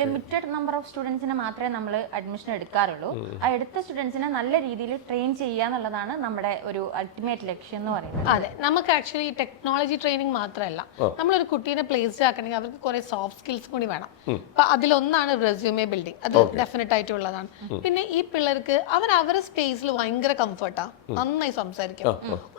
Limited number of സ്റ്റുഡൻസിനെ മാത്രമേ നമ്മൾ admission എടുക്കാറുള്ളൂ. ആ എടുത്ത സ്റ്റുഡൻസിനെ നല്ല രീതിയിൽ ട്രെയിൻ ചെയ്യുക എന്നുള്ളതാണ് നമ്മുടെ ഒരു അൾട്ടിമേറ്റ് ലക്ഷ്യം എന്ന് പറയുന്നത്. അതെ, നമുക്ക് ആക്ച്വലി ടെക്നോളജി ട്രെയിനിങ് മാത്രമല്ല, നമ്മളൊരു കുട്ടീനെ പ്ലേസ്ഡ് ആക്കണമെങ്കിൽ അവർക്ക് കുറെ സോഫ്റ്റ് സ്കിൽസ് കൂടി വേണം. അപ്പൊ അതിലൊന്നാണ് റെസ്യൂമേ ബിൽഡിംഗ്. അത് ഡെഫിനറ്റ് ആയിട്ടുള്ളതാണ്. പിന്നെ ഈ പിള്ളേർക്ക് അവരുടെ സ്പേസിൽ ഭയങ്കര കംഫർട്ടാ, നന്നായി സംസാരിക്കും.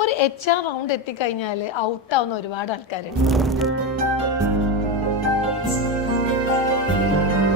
ഒരു HR റൗണ്ട് എത്തിക്കഴിഞ്ഞാൽ ഔട്ട് ആവുന്ന ഒരുപാട് ആൾക്കാരുണ്ട്.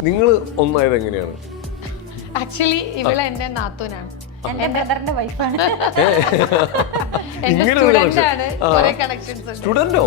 നിങ്ങൾ ഒന്നായത് എങ്ങനെയാണ്? ആക്ച്വലി ഇവളെ എന്റെ നാത്തൂനാണ്, എന്റെ ബ്രദറിന്റെ വൈഫാണ്. എന്റെ സ്റ്റുഡന്റ് ആണ്. കുറെ കണക്ഷൻസ് ഉണ്ട്. സ്റ്റുഡന്റോ?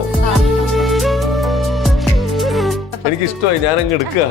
എനിക്ക് ഇഷ്ടമായി, ഞാൻ അങ്ങ് എടുക്കുക.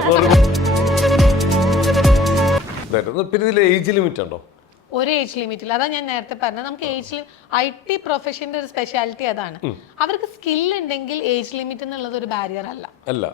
പിന്നെ ഇതിൽ ഏജ് ലിമിറ്റ് ഉണ്ടോ? ഒരു ഏജ് ലിമിറ്റില്ല. അതാ ഞാൻ നേരത്തെ പറഞ്ഞത്. നമുക്ക് ഏജ് IT പ്രൊഫഷന്റെ ഒരു സ്പെഷ്യാലിറ്റി അതാണ്. അവർക്ക് സ്കിൽ ഉണ്ടെങ്കിൽ ഏജ് ലിമിറ്റ് എന്നുള്ളത് ഒരു ബാരിയർ അല്ല.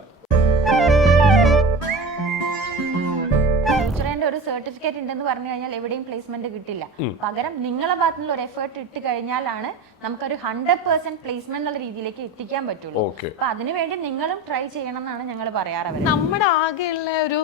ഒരു സർട്ടിഫിക്കറ്റ് ഉണ്ടെന്ന് പറഞ്ഞു കഴിഞ്ഞാൽ എവിടെയും പ്ലേസ്മെന്റ് കിട്ടില്ല. പകരം നിങ്ങളെ ഭാഗത്തുനിന്ന് ഒരു എഫേർട്ട് ഇട്ട് കഴിഞ്ഞാലാണ് നമുക്കൊരു 100% പ്ലേസ്മെന്റ് എന്നുള്ള രീതിയിലേക്ക് എത്തിക്കാൻ പറ്റുള്ളൂ. അപ്പൊ അതിനുവേണ്ടി നിങ്ങളും ട്രൈ ചെയ്യണം എന്നാണ് ഞങ്ങൾ പറയാറ്. നമ്മുടെ ആകെയുള്ള ഒരു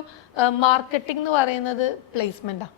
മാർക്കറ്റിംഗ് എന്ന് പറയുന്നത് പ്ലേസ്മെന്റാ.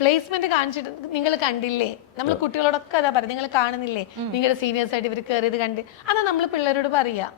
പ്ലേസ്മെന്റ് കാണിച്ചിട്ട് നിങ്ങൾ കണ്ടില്ലേ, നമ്മൾ കുട്ടികളോടൊക്കെ അതാ പറയാം, നിങ്ങൾ കാണുന്നില്ലേ നിങ്ങളുടെ സീനിയേഴ്സ് ആയിട്ട് ഇവർ കയറിയത് കണ്ട്, അതാ നമ്മൾ പിള്ളേരോട് പറയാ.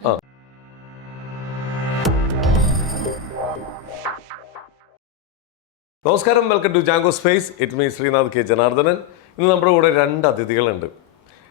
നമസ്കാരം, welcome to Jango space. It me Sreenath K Janardhanan. ഇന്ന് നമ്മുടെ കൂടെ 2 അതിഥികളുണ്ട്.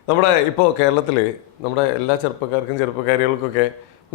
നമ്മുടെ ഇപ്പോൾ കേരളത്തിൽ നമ്മുടെ എല്ലാ ചെറുപ്പക്കാരികൾക്കൊക്കെ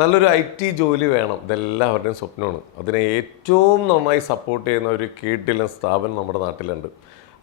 നല്ലൊരു IT ജോലി വേണം, ഇതെല്ലാവരുടെയും സ്വപ്നമാണ്. അതിനെ ഏറ്റവും നന്നായി സപ്പോർട്ട് ചെയ്യുന്ന ഒരു കീഴ്ട്ടിലെ സ്ഥാപനം നമ്മുടെ നാട്ടിലുണ്ട്.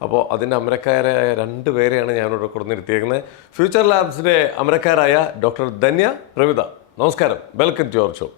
അപ്പോൾ അതിൻ്റെ അമരക്കാരായ 2 പേരെയാണ് ഞാനിവിടെ കൊടുത്തിരുത്തിയേക്കുന്നത്. ഫ്യൂച്ചർ ലാബ്സിൻ്റെ അമരക്കാരായ ഡോക്ടർ ധന്യ, പ്രമിത. നമസ്കാരം, വെൽക്കം ടു യുവർ ഷോ.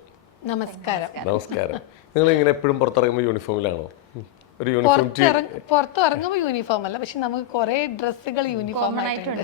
നമസ്കാരം. നിങ്ങൾ ഇങ്ങനെ എപ്പോഴും പുറത്തിറങ്ങുമ്പോൾ യൂണിഫോമിലാണോ? ഒരു യൂണിഫോം പുറത്ത് ഇറങ്ങുമ്പോൾ യൂണിഫോം അല്ല, പക്ഷെ നമുക്ക് കുറെ ഡ്രസ്സുകൾ യൂണിഫോം ആയിട്ടുണ്ട്.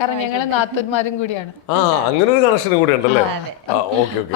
കാരണം ഞങ്ങള് നാത്തൂന്മാരും കൂടിയാണ്. അങ്ങനെ ഒരു കണക്ഷനും കൂടി ഉണ്ടല്ലേ?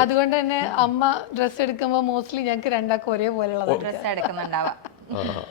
അതുകൊണ്ട് തന്നെ അമ്മ ഡ്രസ്സ് എടുക്കുമ്പോൾ മോസ്റ്റ്ലി ഞങ്ങൾക്ക് രണ്ടാക്കും ഒരേപോലെയുള്ള ഡ്രസ്സ് എടുക്കുന്നുണ്ടാവാം.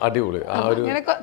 അടിപൊളി.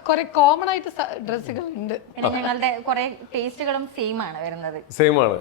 കുറെ കോമൺ ആയിട്ട് ഡ്രസ്സുകൾ ഉണ്ട്. ഞങ്ങളുടെ കുറെ ടേസ്റ്റുകളും സെയിം ആണ് വരുന്നത്. സെയിം ആണ്.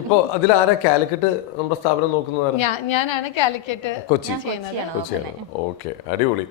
ഇപ്പൊ അതിൽ ആരാ കാലിക്കറ്റ് നമ്മുടെ സ്ഥാപനം നോക്കുന്നത്? ഞാനാണ് കാലിക്കറ്റ് കൊച്ചിയാണ്. ഓക്കെ, അടിപൊളി.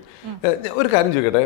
ഒരു കാര്യം ചോദിക്കട്ടെ,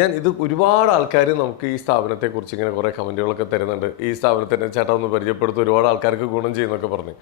ഞാൻ ഇത് ഒരുപാട് ആൾക്കാർ നമുക്ക് ഈ സ്ഥാപനത്തെ കുറിച്ച് ഇങ്ങനെ കുറെ കമന്റുകളൊക്കെ തരുന്നുണ്ട്. ഈ സ്ഥാപനത്തിന്റെ ചേട്ടാ ഒന്ന് പരിചയപ്പെടുത്തും, ഒരുപാട് ആൾക്കാർക്ക് ഗുണം ചെയ്യുന്നൊക്കെ പറഞ്ഞ്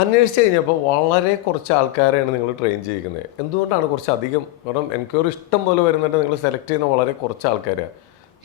അന്വേഷിച്ച് കഴിഞ്ഞപ്പോൾ വളരെ കുറച്ച് ആൾക്കാരെയാണ് നിങ്ങൾ ട്രെയിൻ ചെയ്യിക്കുന്നത്. എന്തുകൊണ്ടാണ് കുറച്ചധികം? കാരണം എനിക്കൊരു ഇഷ്ടം പോലെ വരുന്നുണ്ട്, നിങ്ങൾ സെലക്ട് ചെയ്യുന്ന വളരെ കുറച്ച് ആൾക്കാരാണ്.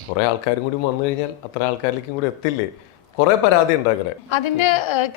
കുറേ ആൾക്കാരും കൂടി വന്നു കഴിഞ്ഞാൽ അത്ര ആൾക്കാരിലേക്കും കൂടി എത്തില്ലേ? കുറെ പരാതി ഉണ്ട് അങ്ങനെ. അതിന്റെ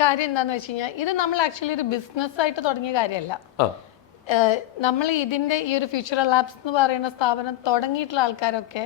കാര്യം എന്താന്ന് വെച്ച് കഴിഞ്ഞാൽ, ഇത് നമ്മൾ ആക്ച്വലി ഒരു ബിസിനസ് ആയിട്ട് തുടങ്ങിയ കാര്യമല്ല. നമ്മൾ ഇതിന്റെ ഈ ഒരു ഫ്യൂച്ചർ ലാബ്സ് എന്ന് പറയുന്ന സ്ഥാപനം തുടങ്ങിയിട്ടുള്ള ആൾക്കാരൊക്കെ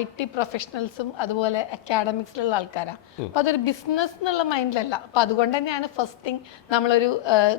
IT പ്രൊഫഷണൽസും അതുപോലെ അക്കാഡമിക്സിലുള്ള ആൾക്കാരാണ്. അപ്പൊ അതൊരു ബിസിനസ് എന്നുള്ള മൈൻഡിലല്ല. അപ്പൊ അതുകൊണ്ട് തന്നെയാണ് ഫസ്റ്റ് തിങ് നമ്മളൊരു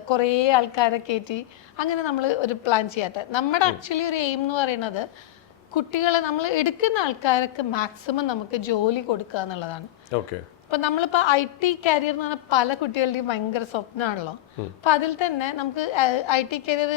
കുറേ ആൾക്കാരെ കയറ്റി അങ്ങനെ നമ്മൾ ഒരു പ്ലാൻ ചെയ്യാത്ത. നമ്മുടെ ആക്ച്വലി ഒരു എയിം എന്ന് പറയുന്നത് കുട്ടികളെ നമ്മൾ എടുക്കുന്ന ആൾക്കാർക്ക് മാക്സിമം നമുക്ക് ജോലി കൊടുക്കുക എന്നുള്ളതാണ്. ഇപ്പൊ നമ്മളിപ്പോ IT കരിയർ എന്ന് പറഞ്ഞാൽ പല കുട്ടികളുടെയും ഭയങ്കര സ്വപ്നമാണല്ലോ. അപ്പൊ അതിൽ തന്നെ നമുക്ക് IT കരിയർ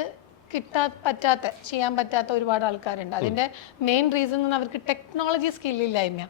ചെയ്യാൻ പറ്റാത്ത ഒരുപാട് ആൾക്കാരുണ്ട്. അതിന്റെ മെയിൻ റീസൺ അവർക്ക് ടെക്നോളജി സ്കില്ലില്ലായ്മ.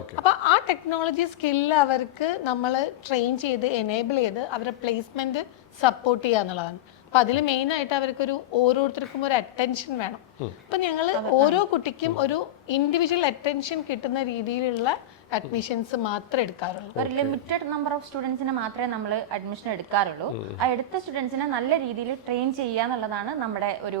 അപ്പൊ ആ ടെക്നോളജി സ്കില്ല് അവർക്ക് നമ്മൾ ട്രെയിൻ ചെയ്ത് എനേബിൾ ചെയ്ത് അവരുടെ പ്ലേസ്മെന്റ് സപ്പോർട്ട് ചെയ്യുക എന്നുള്ളതാണ്. അപ്പൊ അതിൽ മെയിൻ ആയിട്ട് അവർക്കൊരു ഓരോരുത്തർക്കും ഒരു അറ്റൻഷൻ വേണം. അപ്പൊ ഞങ്ങൾ ഓരോ കുട്ടിക്കും ഒരു ഇൻഡിവിജ്വൽ അറ്റൻഷൻ കിട്ടുന്ന രീതിയിലുള്ള അഡ്മിഷൻസ് മാത്രമേ എടുക്കാറുള്ളൂ. ഒരു ലിമിറ്റഡ് നമ്പർ ഓഫ് സ്റ്റുഡൻസിനെ മാത്രമേ നമ്മൾ അഡ്മിഷൻ എടുക്കാറുള്ളൂ. ആ എടുത്ത സ്റ്റുഡൻസിനെ നല്ല രീതിയിൽ ട്രെയിൻ ചെയ്യുക എന്നുള്ളതാണ് നമ്മുടെ ഒരു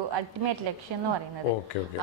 അൾട്ടിമേറ്റ് ലക്ഷ്യം എന്ന് പറയുന്നത്.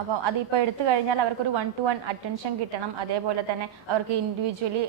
അപ്പോൾ അതിപ്പോൾ എടുത്തു കഴിഞ്ഞാൽ അവർക്കൊരു 1-to-1 അറ്റൻഷൻ കിട്ടണം. അതേപോലെ തന്നെ അവർക്ക് ഇൻഡിവിജ്വലി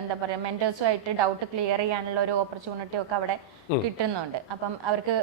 എന്താ പറയുക, മെന്റേഴ്സുമായിട്ട് ഡൗട്ട് ക്ലിയർ ചെയ്യാനുള്ള ഒരു ഓപ്പർച്യൂണിറ്റി ഒക്കെ അവിടെ കിട്ടുന്നുണ്ട്. അപ്പം അവർക്ക്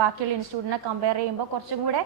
ബാക്കിയുള്ള ഇൻസ്റ്റിറ്റ്യൂട്ടിനെ കമ്പയർ ചെയ്യുമ്പോൾ കുറച്ചും കൂടെ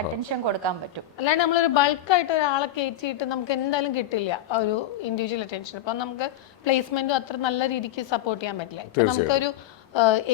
അറ്റൻഷൻ കൊടുക്കാൻ പറ്റും. അല്ലാണ്ട് നമ്മളൊരു ബൾക്കായിട്ട് ഒരാളെ കയറ്റിയിട്ട് നമുക്ക് എന്തായാലും കിട്ടില്ല ഒരു ഇൻഡിവിജ്വൽ അറ്റൻഷൻ. അപ്പൊ നമുക്ക് പ്ലേസ്മെന്റും അത്ര നല്ല രീതിക്ക് സപ്പോർട്ട് ചെയ്യാൻ പറ്റില്ല. നമുക്കൊരു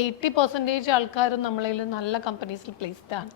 80% ആൾക്കാരും നമ്മളിൽ നല്ല കമ്പനീസിൽ പ്ലേസ്ഡ് ആണ്.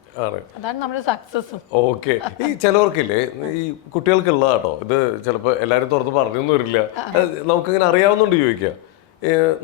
അതാണ് നമ്മുടെ സക്സസ്. ഓക്കെ. ഈ ചിലവർക്കില്ലേ, ഈ കുട്ടികൾക്കുള്ളതാട്ടോ ഇത്, ചിലപ്പോൾ എല്ലാവരും തുറന്ന് പറഞ്ഞൊന്നും വരില്ല, നമുക്കിങ്ങനെ അറിയാവുന്നുണ്ട് ചോദിക്കുക.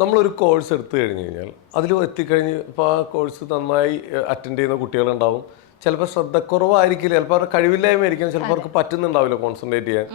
നമ്മളൊരു കോഴ്സ് എടുത്തു കഴിഞ്ഞ് കഴിഞ്ഞാൽ അതിൽ എത്തിക്കഴിഞ്ഞ് ഇപ്പോൾ ആ കോഴ്സ് നന്നായി അറ്റൻഡ് ചെയ്യുന്ന കുട്ടികളുണ്ടാവും. ചിലപ്പോൾ ശ്രദ്ധക്കുറവായിരിക്കില്ല, ചിലപ്പോൾ അവരുടെ കഴിവില്ലായ്മയായിരിക്കും, ചിലപ്പോൾ അവർക്ക് പറ്റുന്നുണ്ടാവില്ല കോൺസെൻട്രേറ്റ് ചെയ്യാൻ.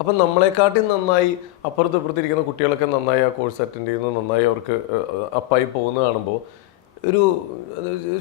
അപ്പം നമ്മളെക്കാട്ടി നന്നായി അപ്പുറത്ത് ഇപ്പുറത്തിരിക്കുന്ന കുട്ടികളൊക്കെ നന്നായി ആ കോഴ്സ് അറ്റൻഡ് ചെയ്യുന്നത്, നന്നായി അവർക്ക് അപ്പായി പോകുന്നത് കാണുമ്പോൾ ഒരു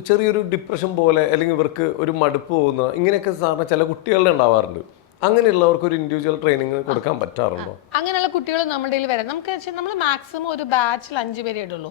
ചെറിയൊരു ഡിപ്രഷൻ പോലെ അല്ലെങ്കിൽ ഇവർക്ക് ഒരു മടുപ്പ് പോകുന്ന ഇങ്ങനെയൊക്കെ സാധാരണ ചില കുട്ടികളുടെ ഉണ്ടാവാറുണ്ട്. അങ്ങനെയുള്ളവർക്ക് ഒരു ഇൻഡിവിജ്വൽ ട്രെയിനിങ് കൊടുക്കാൻ പറ്റാറുണ്ടോ? അങ്ങനെയുള്ള കുട്ടികൾ നമ്മുടെ കയ്യിൽ വരാം. നമുക്ക് നമ്മൾ മാക്സിമം ഒരു ബാച്ചിൽ 5 പേരെ ഇടുള്ളൂ.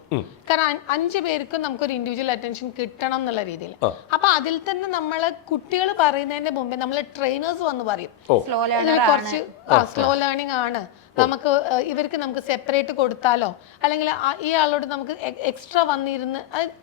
കാരണം 5 പേർക്കും നമുക്കൊരു ഇൻഡിവിജ്വൽ അറ്റൻഷൻ കിട്ടണം എന്നുള്ള രീതിയിൽ. അപ്പൊ അതിൽ തന്നെ നമ്മള് കുട്ടികൾ പറയുന്നതിന്റെ മുമ്പേ നമ്മള് ട്രെയിനേഴ്സ് വന്ന് പറയും കുറച്ച് സ്ലോ ലേണിംഗ് ആണ്, നമുക്ക് ഇവർക്ക് നമുക്ക് സെപ്പറേറ്റ് കൊടുത്താലോ, അല്ലെങ്കിൽ ഈ ആളോട് നമുക്ക് എക്സ്ട്രാ വന്നിരുന്ന്,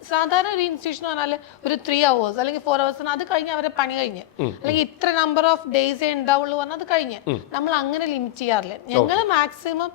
സാധാരണ ഒരു ഇൻസ്റ്റിറ്റ്യൂഷൻ പറഞ്ഞാൽ ഒരു 3 hours അല്ലെങ്കിൽ 4 hours, അത് കഴിഞ്ഞ് അവരെ പണി കഴിഞ്ഞ്, അല്ലെങ്കിൽ ഇത്ര നമ്പർ ഓഫ് ഡേയ്സേ ഉണ്ടാവുള്ളൂ പറഞ്ഞാൽ അത് കഴിഞ്ഞ്. നമ്മൾ അങ്ങനെ ലിമിറ്റ് ചെയ്യാറില്ല. ഞങ്ങൾ മാക്സിമം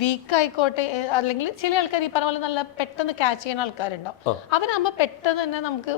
വീക്ക് ആയിക്കോട്ടെ, അല്ലെങ്കിൽ ചില ആൾക്കാർ ഈ പറഞ്ഞ പോലെ നല്ല പെട്ടെന്ന് ക്യാച്ച് ചെയ്യുന്ന ആൾക്കാരുണ്ടാവും. അവരാകുമ്പോ പെട്ടെന്ന് തന്നെ നമുക്ക്,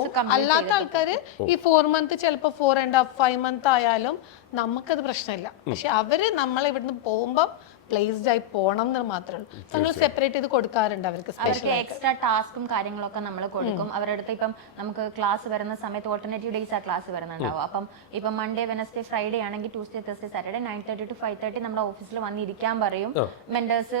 അല്ലാത്ത ആൾക്കാർ ഈ 4 month ചിലപ്പോൾ 4.5 5 month ആയാലും നമുക്കത് പ്രശ്നമില്ല. പക്ഷെ അവര് നമ്മളെ ഇവിടുന്ന് പോകുമ്പോ പ്ലേസ്ഡ് ആയി പോണം എന്ന് മാത്രമേ ഉള്ളൂ. ഞങ്ങൾ സെപ്പറേറ്റ് ചെയ്ത് കൊടുക്കാറുണ്ട് അവർക്ക്. എക്സ്ട്രാ ടാസ്കും കാര്യങ്ങളൊക്കെ നമ്മൾ കൊടുക്കും. അവരുടെ അടുത്ത് ഇപ്പം നമുക്ക് ക്ലാസ് വരുന്ന സമയത്ത് ഓൾട്ടർനേറ്റീവ് ഡേയ്സ് ആ ക്ലാസ് വരുന്നുണ്ടാവും. അപ്പം ഇപ്പം മൺഡേ വെനസ്ഡേ ഫ്രൈഡേ ആണെങ്കിൽ ട്യൂസ്ഡേ തേഴ്സ്ഡേ സാറ്റർഡേ 9:30 to 5:30 നമ്മുടെ ഓഫീസിൽ വന്നിരിക്കാൻ പറയും. മെന്റേഴ്സ്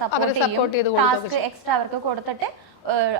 സപ്പോർട്ട് ചെയ്യും. ടാസ്ക് എക്സ്ട്രാ അവർക്ക് കൊടുത്തിട്ട്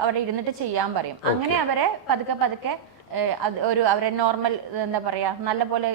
അവിടെ ഇരുന്നിട്ട് ചെയ്യാൻ പറയും. അങ്ങനെ അവരെ പതുക്കെ ഒരു അവരെ നോർമൽ എന്താ പറയാ നല്ല പോലെ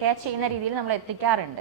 ക്യാച്ച് ചെയ്യുന്ന രീതിയിൽ നമ്മൾ എത്തിക്കാറുണ്ട്.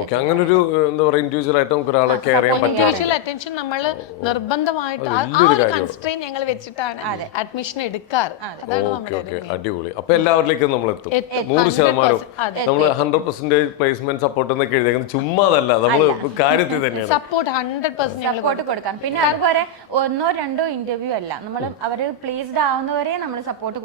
ഓക്കെ, അങ്ങനെ ഒരു എന്താ പറയാ ഇൻഡിവിജ്വൽ ആയിട്ട് നമുക്ക് ഒരാളെ കെയർ ചെയ്യാൻ പറ്റും. ഇൻഡിവിജ്വൽ അറ്റൻഷൻ നമ്മൾ നിർബന്ധമായിട്ട് ആ ഒരു കൺസ്ട്രെയിൻ ഞങ്ങൾ വെച്ചിട്ടാണ് അഡ്മിഷൻ എടുക്കാറ്. അതാണ് നമ്മുടെ അടിപൊളി. അപ്പൊ എല്ലാവരിലേക്കും നമ്മൾ എത്തും 100%. നമ്മൾ 100% പ്ലേസ്മെന്റ് സപ്പോർട്ട് എന്നൊക്കെ എഴുതിയത് ചുമ്മാതല്ല, നമ്മൾ കാര്യത്തിൽ തന്നെയാണ് സപ്പോർട്ട് 100% സപ്പോർട്ട് കൊടുക്കാം. പിന്നെ അതുപോലെ 1 or 2 ഇന്റർവ്യൂ അല്ല, നമ്മൾ അവര് പ്ലേസ്ഡ് ആവുന്നവരെ നമ്മൾ സപ്പോർട്ട്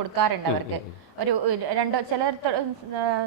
കൊടുക്കാറുണ്ട്. അവർക്ക് ഒരു 2 ചില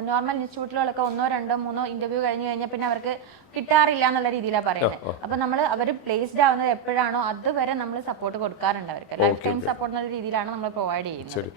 നോർമൽ ഇൻസ്റ്റിറ്റ്യൂട്ടുകളൊക്കെ 1 2 3 ഇന്റർവ്യൂ കഴിഞ്ഞ് കഴിഞ്ഞാൽ പിന്നെ അവർക്ക് കിട്ടാറില്ല എന്നുള്ള രീതിയിലാണ് പറയുന്നത്. അപ്പൊ നമ്മൾ അവർ പ്ലേസ്ഡ് ആവുന്നത് എപ്പോഴാണോ അതുവരെ നമ്മൾ സപ്പോർട്ട് കൊടുക്കാറുണ്ട്. അവർക്ക് ലൈഫ് ടൈം സപ്പോർട്ട് എന്നുള്ള രീതിയിലാണ് നമ്മൾ പ്രൊവൈഡ് ചെയ്യുന്നത്. ശരി,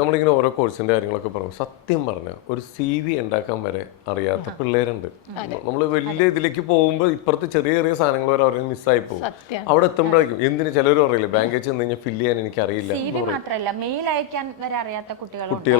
നമ്മളിങ്ങനെ ഓരോ കോഴ്സിന്റെ കാര്യങ്ങളൊക്കെ പറഞ്ഞു. സത്യം പറഞ്ഞാൽ ഒരു CV ഉണ്ടാക്കാൻ വരെ അറിയാത്ത പിള്ളേരുണ്ട്. നമ്മൾ വലിയ ഇതിലേക്ക് പോകുമ്പോൾ ഇപ്പുറത്ത് ചെറിയ ചെറിയ സാധനങ്ങൾ വരെ അവരെ മിസ്സായി പോകും. അവിടെ എത്തുമ്പോഴേക്കും എന്തിന് ചിലരും അറിയില്ല, ബാങ്കിൽ ചെന്ന് കഴിഞ്ഞാൽ ഫില്ല് ചെയ്യാൻ എനിക്ക് അറിയില്ല. CV മാത്രമല്ല, മെയിൽ അയക്കാൻ വരെ അറിയാത്ത കുട്ടികളുണ്ട്.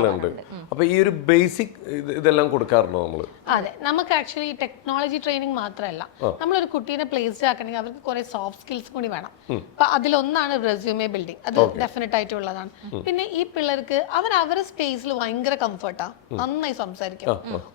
അപ്പൊ ഈ ഒരു ബേസിക് ഇതെല്ലാം കൊടുക്കാറുണ്ടോ നമ്മള്? അതെ, നമുക്ക് ആക്ച്വലി ടെക്നോളജി ട്രെയിനിങ് മാത്രമല്ല, നമ്മളൊരു കുട്ടീനെ പ്ലേസ്ഡ് ആക്കണമെങ്കിൽ അവർക്ക് കുറെ സോഫ്റ്റ് സ്കിൽസ് കൂടി വേണം. അപ്പൊ അതിലൊന്നാണ് റെസ്യൂമേ ബിൽഡിംഗ്. അത് ഡെഫിനറ്റ് ആയിട്ടുള്ളതാണ്. പിന്നെ ഈ പിള്ളേർക്ക് അവരുടെ സ്പേസിൽ ഭയങ്കര കംഫർട്ടാ, നന്നായി സംസാരിക്കും.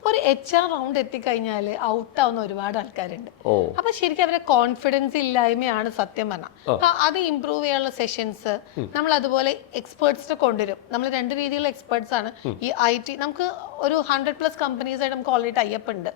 ഒരു HR റൗണ്ട് എത്തിക്കഴിഞ്ഞാല് ഔട്ട് ആവുന്ന ഒരുപാട് ആൾക്കാരുണ്ട്. അപ്പൊ ശരിക്കും അവരുടെ കോൺഫിഡൻസ് ഇല്ലായ്മയാണ് സത്യം പറഞ്ഞാൽ. അപ്പൊ അത് ഇംപ്രൂവ് ചെയ്യാനുള്ള സെഷൻസ് നമ്മൾ അതുപോലെ എക്സ്പേർട്സിനെ കൊണ്ടുവരും. നമ്മൾ 2 രീതിയിലുള്ള എക്സ്പേർട്സ് ആണ്. ഈ IT നമുക്ക് ഒരു 100+ കമ്പനീസ് ആയിട്ട് നമുക്ക് ഓൾറെഡി ടൈപ്പ് ഉണ്ട്,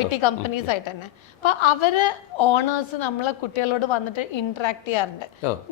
IT കമ്പനീസ് ആയിട്ട് തന്നെ. അപ്പൊ അവര് ഓണേഴ്സ് നമ്മളെ കുട്ടികളോട് വന്നിട്ട് ഇന്ററാക്ട് ചെയ്യാറുണ്ട്.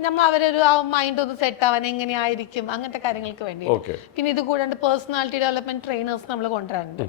നമ്മൾ അവരൊരു മൈൻഡ് ഒന്ന് സെറ്റ് ആവാൻ എങ്ങനെയായിരിക്കും അങ്ങനത്തെ കാര്യങ്ങൾക്ക് വേണ്ടി. പിന്നെ ഇത് കൂടാണ്ട് പേഴ്സണാലിറ്റി ഡെവലപ്മെന്റ് ട്രെയിനേഴ്സ് നമ്മൾ കൊണ്ടുവരാറുണ്ട്.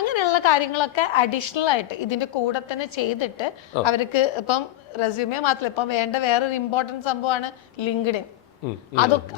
അങ്ങനെയുള്ള കാര്യങ്ങളൊക്കെ അഡീഷണൽ ആയിട്ട് ഇതിന്റെ കൂടെ തന്നെ ചെയ്തിട്ട് അവർക്ക് ഇപ്പം റെസ്യൂമേ മാത്രമല്ല, ഇപ്പം വേണ്ട വേറൊരു ഇമ്പോർട്ടൻറ്റ് സംഭവമാണ് ലിങ്ക്ഡിൻ.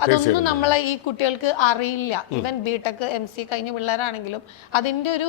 അതൊന്നും നമ്മളെ ഈ കുട്ടികൾക്ക് അറിയില്ല. ഈവൻ BTech MC കഴിഞ്ഞ പിള്ളേരാണെങ്കിലും അതിന്റെ ഒരു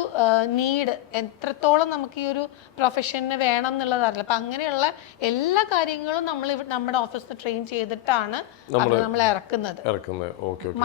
നീഡ് എത്രത്തോളം നമുക്ക് ഈ ഒരു പ്രൊഫഷന് വേണം എന്നുള്ളത് അറിയില്ല. അപ്പൊ അങ്ങനെയുള്ള എല്ലാ കാര്യങ്ങളും നമ്മൾ നമ്മുടെ ഓഫീസിൽ ട്രെയിൻ ചെയ്തിട്ടാണ് നമ്മൾ ഇറക്കുന്നത്.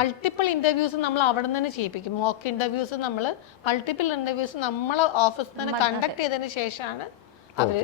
മൾട്ടിപ്പിൾ ഇന്റർവ്യൂസ് നമ്മൾ അവിടെ നിന്ന് തന്നെ ചെയ്യിപ്പിക്കും. മോക്ക് ഇന്റർവ്യൂസ് മൾട്ടിപ്പിൾ ഇന്റർവ്യൂസ് നമ്മളെ ഓഫീസിൽ തന്നെ കണ്ടക്ട് ചെയ്തതിന് ശേഷമാണ്. അതെ,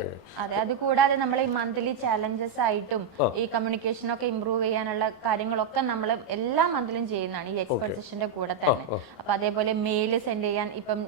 അത് കൂടാതെ നമ്മൾ ഈ മന്ത്ലി ചാലഞ്ചസ് ആയിട്ടും ഈ കമ്മ്യൂണിക്കേഷൻ ഒക്കെ ഇമ്പ്രൂവ് ചെയ്യാനുള്ള കാര്യങ്ങളൊക്കെ നമ്മൾ എല്ലാ മന്തിലും ചെയ്യുന്നതാണ് ഈ എക്സ്പെർട്ട് സെഷന്റെ കൂടെ തന്നെ. അപ്പൊ അതേപോലെ മെയില് സെൻഡ് ചെയ്യാൻ, ഇപ്പം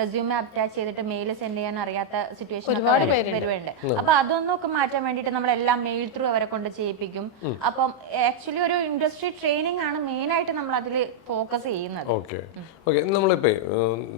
റെസ്യൂമെ അറ്റാച്ച് ചെയ്തിട്ട് മെയില് സെൻഡ് ചെയ്യാൻ അറിയാത്ത സിറ്റുവേഷൻ വരുന്നുണ്ട്. അപ്പൊ അതൊന്നൊക്കെ മാറ്റാൻ വേണ്ടിയിട്ട് നമ്മളെല്ലാം മെയിൽ ത്രൂ അവരെ കൊണ്ട് ചെയ്യിപ്പിക്കും. അപ്പം ആക്ച്വലി ഒരു ഇൻഡസ്ട്രി ട്രെയിനിങ് ആണ് മെയിൻ ആയിട്ട് നമ്മൾ അതിൽ ഫോക്കസ് ചെയ്യുന്നത്.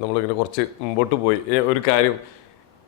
നമ്മളിങ്ങനെ കുറച്ച് മുമ്പോട്ട് പോയി ഒരു കാര്യം,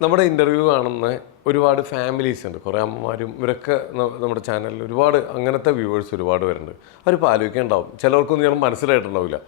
നമ്മുടെ ഇൻ്റർവ്യൂ കാണുന്ന ഒരുപാട് ഫാമിലീസ് ഉണ്ട്, കുറേ അമ്മമാരും ഇവരൊക്കെ നമ്മുടെ ചാനലിൽ ഒരുപാട് അങ്ങനത്തെ വ്യൂവേഴ്സ് ഒരുപാട് പേരുണ്ട്. അവരിപ്പോൾ ആലോചിക്കേണ്ടാവും, ചിലവർക്കൊന്നും ഞാൻ മനസ്സിലായിട്ടുണ്ടാവില്ല.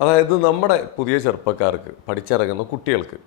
അതായത് നമ്മുടെ പുതിയ ചെറുപ്പക്കാർക്ക്, പഠിച്ചിറങ്ങുന്ന കുട്ടികൾക്ക്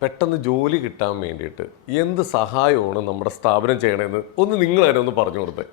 പെട്ടെന്ന് ജോലി കിട്ടാൻ വേണ്ടിയിട്ട് എന്ത് സഹായമാണ് നമ്മുടെ സ്ഥാപനം ചെയ്യണമെന്ന് ഒന്ന് നിങ്ങൾ തന്നെ ഒന്ന് പറഞ്ഞു കൊടുത്തേ.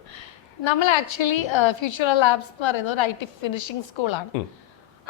നമ്മൾ ആക്ച്വലി ഫ്യൂച്ചർ ലാബ്സ് എന്ന് പറയുന്നത് ഒരു IT ഫിനിഷിംഗ് സ്കൂളാണ്.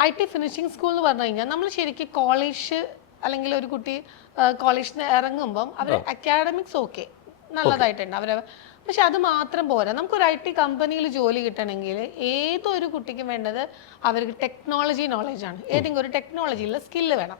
IT ഫിനിഷിംഗ് സ്കൂൾ എന്ന് പറഞ്ഞു കഴിഞ്ഞാൽ നമ്മൾ ശരിക്കും കോളേജ് അല്ലെങ്കിൽ ഒരു കുട്ടി കോളേജിൽ നിന്ന് ഇറങ്ങുമ്പം അവർ അക്കാഡമിക്സ് ഓക്കെ നല്ലതായിട്ടുണ്ട് അവരെ. പക്ഷെ അത് മാത്രം പോരാ, നമുക്കൊരു IT കമ്പനിയിൽ ജോലി കിട്ടണമെങ്കിൽ ഏതൊരു കുട്ടിക്കും വേണ്ടത് അവർക്ക് ടെക്നോളജി നോളജാണ്. ഏതെങ്കിലും ഒരു ടെക്നോളജിയിലുള്ള സ്കില്ല് വേണം.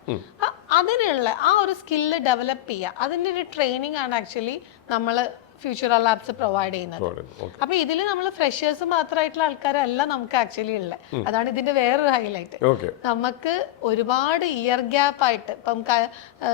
അതിനുള്ള ആ ഒരു സ്കില്ല് ഡെവലപ്പ് ചെയ്യുക, അതിൻ്റെ ഒരു ട്രെയിനിങ് ആണ് ആക്ച്വലി നമ്മൾ ഫ്യൂച്ചർ ലാബ്സ് പ്രൊവൈഡ് ചെയ്യുന്നത്. ഓക്കെ. അപ്പൊ ഇതിൽ നമ്മൾ ഫ്രഷേഴ്സ് മാത്രമായിട്ടുള്ള ആൾക്കാരല്ല നമുക്ക് ആക്ച്വലി ഉള്ളത്. അതാണ് ഇതിന്റെ വേറൊരു ഹൈലൈറ്റ്. ഓക്കെ. നമുക്ക് ഒരുപാട് ഇയർ ഗ്യാപ്പ് ആയിട്ട്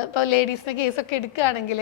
ഇപ്പൊ ലേഡീസിന്റെ കേസൊക്കെ എടുക്കുകയാണെങ്കിൽ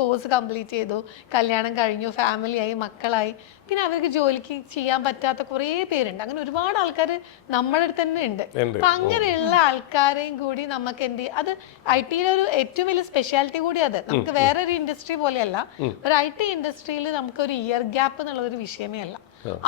കോഴ്സ് കംപ്ലീറ്റ് ചെയ്തു, കല്യാണം കഴിഞ്ഞു, ഫാമിലിയായി, മക്കളായി, പിന്നെ അവർക്ക് ജോലിക്ക് ചെയ്യാൻ പറ്റാത്ത കുറേ പേരുണ്ട്. അങ്ങനെ ഒരുപാട് ആൾക്കാർ നമ്മുടെ അടുത്ത് തന്നെ ഉണ്ട്. അപ്പൊ അങ്ങനെയുള്ള ആൾക്കാരെയും കൂടി നമുക്ക് എന്ത് ചെയ്യും, അത് IT ഒരു ഏറ്റവും വലിയ സ്പെഷ്യാലിറ്റി കൂടി. അത് നമുക്ക് വേറൊരു ഇൻഡസ്ട്രി പോലെയല്ല. ഒരു IT ഇൻഡസ്ട്രിയിൽ നമുക്ക് ഒരു ഇയർ ഗ്യാപ്പ് എന്നുള്ളതൊരു വിഷയമേ അല്ല.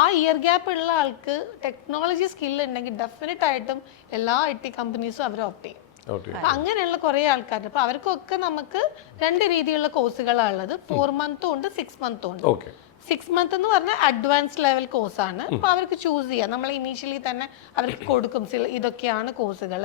ആ ഇയർ ഗ്യാപ്പ് ഉള്ള ആൾക്ക് ടെക്നോളജി സ്കിൽ ഉണ്ടെങ്കിൽ ഡെഫിനറ്റ് ആയിട്ടും എല്ലാ IT കമ്പനീസും അവർ ഓപ്റ്റ് ചെയ്യും. അപ്പൊ അങ്ങനെയുള്ള കുറെ ആൾക്കാർ, അപ്പൊ അവർക്കൊക്കെ നമുക്ക് 2 രീതിയിലുള്ള കോഴ്സുകളാണ് ഉള്ളത്. 4 month ഉണ്ട്, 6 month ഉണ്ട്. 6 month എന്ന് പറഞ്ഞാൽ അഡ്വാൻസ് ലെവൽ കോഴ്സാണ്. അപ്പൊ അവർക്ക് ചൂസ് ചെയ്യാം. നമ്മൾ ഇനീഷ്യലി തന്നെ അവർക്ക് കൊടുക്കും ഇതൊക്കെയാണ് കോഴ്സുകൾ.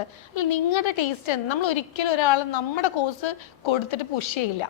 നിങ്ങളുടെ ടേസ്റ്റ് നമ്മൾ ഒരിക്കലും ഒരാൾ നമ്മുടെ കോഴ്സ് കൊടുത്തിട്ട് പുഷ് ചെയ്യില്ല.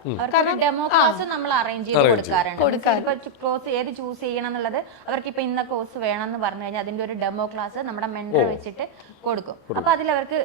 ഡെമോ ക്ലാസ് നമ്മൾ അറേഞ്ച് ചെയ്ത് കൊടുക്കാറുണ്ട്. കോഴ്സ് ഏത് ചൂസ് ചെയ്യണം എന്നുള്ളത് അവർക്ക് ഇപ്പൊ ഇന്ന കോഴ്സ് വേണമെന്ന് പറഞ്ഞു കഴിഞ്ഞാൽ അതിന്റെ ഒരു ഡെമോ ക്ലാസ് നമ്മുടെ മെന്റർ വെച്ചിട്ട് കൊടുക്കും. അപ്പൊ അതിൽ അവർക്ക്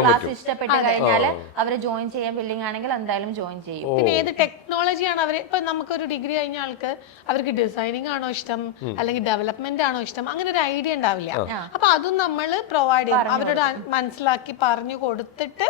ക്ലാസ് ഇഷ്ടപ്പെട്ട് കഴിഞ്ഞാൽ അവര് ജോയിൻ ചെയ്യാൻ വില്ലിങ് ആണെങ്കിൽ എന്തായാലും ജോയിൻ ചെയ്യും. പിന്നെ ഏത് ടെക്നോളജിയാണ് അവർ, ഇപ്പൊ നമുക്കൊരു ഡിഗ്രി കഴിഞ്ഞ ആൾക്ക് അവർക്ക് ഡിസൈനിങ് ആണോ ഇഷ്ടം അല്ലെങ്കിൽ ഡെവലപ്മെന്റ് ആണോ ഇഷ്ടം, അങ്ങനെ ഒരു ഐഡിയ ഉണ്ടാവില്ല. അപ്പൊ അതും നമ്മൾ പ്രൊവൈഡ് ചെയ്യും. അവരോട് മനസ്സിലാക്കി പറഞ്ഞു കൊടുത്തിട്ട്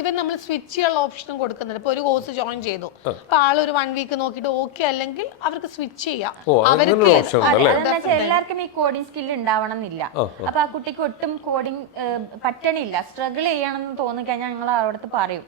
ഇവൻ നമ്മൾ സ്വിച്ച് ചെയ്യാനുള്ള ഓപ്ഷനും കൊടുക്കുന്നുണ്ട്. ഇപ്പൊ ഒരു കോഴ്സ് ജോയിൻ ചെയ്തു, അപ്പൊ ആളൊരു 1 week നോക്കിയിട്ട് ഓക്കെ അല്ലെങ്കിൽ അവർക്ക് സ്വിച്ച് ചെയ്യാം. അവർക്ക് എല്ലാവർക്കും ഈ കോഡിംഗ് സ്കിൽ ഉണ്ടാവണം എന്നില്ല. അപ്പൊ ആ കുട്ടിക്ക് ഒട്ടും കോഡിംഗ് പറ്റണില്ല, സ്ട്രഗിൾ ചെയ്യണമെന്ന് തോന്നിക്കഴിഞ്ഞാൽ ഞങ്ങൾ അവിടുത്തെ പറയും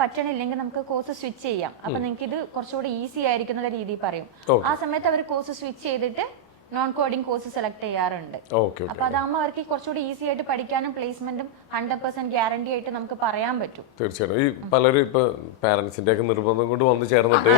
പറ്റണില്ലെങ്കിൽ നമുക്ക് കോഴ്സ് സ്വിച്ച് ചെയ്യാം, അപ്പൊ നിങ്ങൾക്ക് ഇത് കുറച്ചുകൂടി ഈസി ആയിരിക്കും എന്നുള്ള രീതിയിൽ പറയും. ആ സമയത്ത് അവർ കോഴ്സ് സ്വിച്ച് ചെയ്തിട്ട് നോൺ കോഡിംഗ് കോഴ്സ് സെലക്ട് ചെയ്യാറുണ്ട്. അപ്പൊ അതാകുമ്പോൾ അവർക്ക് കുറച്ചുകൂടി ഈസി ആയിട്ട് പഠിക്കാനും പ്ലേസ്മെന്റും 100% ഗ്യാരണ്ടി ആയിട്ട് നമുക്ക് പറയാൻ പറ്റും. തീർച്ചയായിട്ടും. ഈ പലരും ഇപ്പൊ പാരന്റ്സിന്റെ ഒക്കെ നിർബന്ധം കൊണ്ട് വന്ന് ചേർന്നിട്ട്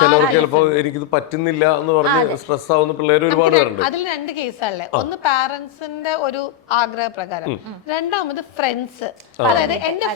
ചിലവർക്ക് ചിലപ്പോൾ എനിക്കിത് പറ്റുന്നില്ല എന്ന് പറഞ്ഞ് സ്ട്രെസ് ആവുന്ന പിള്ളേർ ഒരുപാട് പേരുണ്ട്. അതിൽ 2 കേസല്ലേ. ഒന്ന് പാരന്റ്സിന്റെ ഒരു ആഗ്രഹ പ്രകാരം, രണ്ടാമത് ഫ്രണ്ട്സ്. അതായത് എന്റെ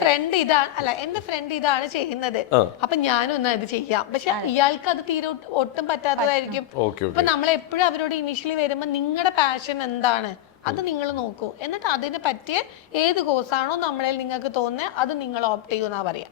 ഫ്രണ്ട് ഇതാണ് ചെയ്യുന്നത്, അപ്പൊ ഞാനും എന്നാ ഇത് ചെയ്യാം. പക്ഷെ ഇയാൾക്ക് അത് തീരെ ഒട്ടും പറ്റാത്തതായിരിക്കും. അപ്പൊ നമ്മളെപ്പോഴും അവരോട് വരുമ്പോ നിങ്ങളുടെ പാഷൻ എന്താണ് അത് നിങ്ങൾ നോക്കൂ. എന്നിട്ട് അതിന് പറ്റിയ ഏത് കോഴ്സാണോ നമ്മളെ നിങ്ങൾക്ക് തോന്നുന്നത് അത് നിങ്ങൾ ഓപ്റ്റ് ചെയ്യുമെന്നാ പറയാം.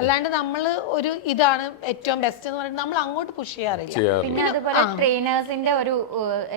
അല്ലാണ്ട് നമ്മൾ ഒരു ഇതാണ് ഏറ്റവും ബെസ്റ്റ് എന്ന് പറഞ്ഞിട്ട് നമ്മൾ അങ്ങോട്ട് പുഷ് ചെയ്യാറില്ല. പിന്നെ അതുപോലെ ട്രെയിനേഴ്സിന്റെ ഒരു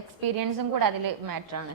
എക്സ്പീരിയൻസും കൂടെ അതിൽ മാറ്റർ ആണ്.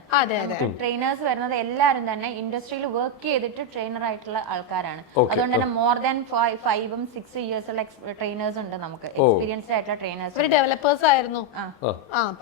ട്രെയിനേഴ്സ് വരുന്നത് എല്ലാവരും തന്നെ ഇൻഡസ്ട്രിയിൽ വർക്ക് ചെയ്തിട്ട് ട്രെയിനർ ആയിട്ടുള്ള ആൾക്കാരാണ്. അതുകൊണ്ട് തന്നെ മോർ ദാൻ 5 ഉം 6 years ഉള്ള ട്രെയിനേഴ്സ് ഉണ്ട് നമുക്ക്, എക്സ്പീരിയൻസ്ഡ് ആയിട്ടുള്ള ട്രെയിനേഴ്സ്. ഇവർ ഡെവലപ്പേഴ്സ് ആയിരുന്നു.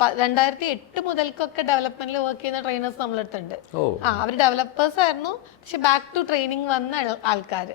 2008 മുതൽക്കൊക്കെ ഡെവലപ്മെന്റിൽ വർക്ക് ചെയ്യുന്ന ട്രെയിനേഴ്സ് നമ്മളെടുത്തുണ്ട്. അവര് ഡെവലപ്പേഴ്സ് ആയിരുന്നു, പക്ഷെ ബാക്ക് ടു ട്രെയിനിങ് വന്ന ആൾക്കാര്.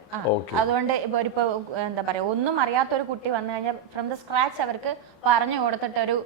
അതുകൊണ്ട് ഇപ്പൊ എന്താ പറയാ, ഒന്നും അറിയാത്ത ഒരു കുട്ടി വന്നു കഴിഞ്ഞാൽ ഫ്രം ദ സ്ക്രാച്ച് അവർക്ക് പറഞ്ഞു കൊടുത്തിട്ട് ഒരു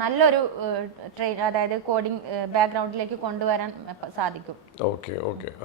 നല്ലൊരു അതായത് കോഡിംഗ് ബാക്ക്ഗ്രൗണ്ടിലേക്ക് കൊണ്ടുവരാൻ സാധിക്കും.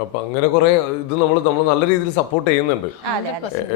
അപ്പൊ അങ്ങനെ കുറെ ഇത് നമ്മൾ നല്ല രീതിയിൽ സപ്പോർട്ട് ചെയ്യുന്നുണ്ട്.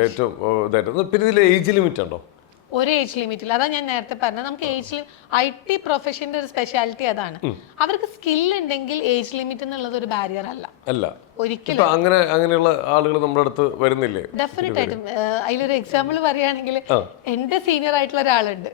ഏറ്റവും ഇതായിട്ട്. പിന്നെ ഇതിൽ ഏജ് ലിമിറ്റ് ഉണ്ടോ? ഒരു ഏജ് ലിമിറ്റില്ല. അതാ ഞാൻ നേരത്തെ പറഞ്ഞത്. നമുക്ക് ഏജ് IT പ്രൊഫഷന്റെ ഒരു സ്പെഷ്യാലിറ്റി അതാണ്. അവർക്ക് സ്കിൽ ഉണ്ടെങ്കിൽ ഏജ് ലിമിറ്റ് എന്നുള്ളത് ഒരു ബാരിയർ അല്ല ഒരിക്കലും. അങ്ങനെയുള്ള ആളുകൾ നമ്മുടെ അടുത്ത് വരുന്നില്ലേ? ഡെഫിനറ്റ് ആയിട്ടും. അതിലൊരു എക്സാമ്പിൾ പറയുകയാണെങ്കിൽ എന്റെ സീനിയർ ആയിട്ടുള്ള ഒരാളുണ്ട്.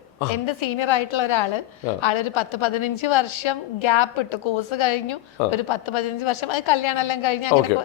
ആളൊരു 10-15 വർഷം ഗ്യാപ്പ് ഇട്ടു. കോഴ്സ് കഴിഞ്ഞു, ഒരു 10-15 വർഷം അത് കല്യാണം എല്ലാം കഴിഞ്ഞ് അങ്ങനെ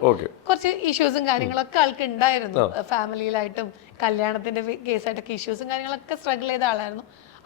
കുറച്ച് ഇഷ്യൂസും കാര്യങ്ങളൊക്കെ ആൾക്ക് ഉണ്ടായിരുന്നു. ഫാമിലിയിലായിട്ടും കല്യാണത്തിന്റെ കേസായിട്ടൊക്കെ ഇഷ്യൂസും കാര്യങ്ങളൊക്കെ സ്ട്രഗിൾ ചെയ്ത ആളായിരുന്നു.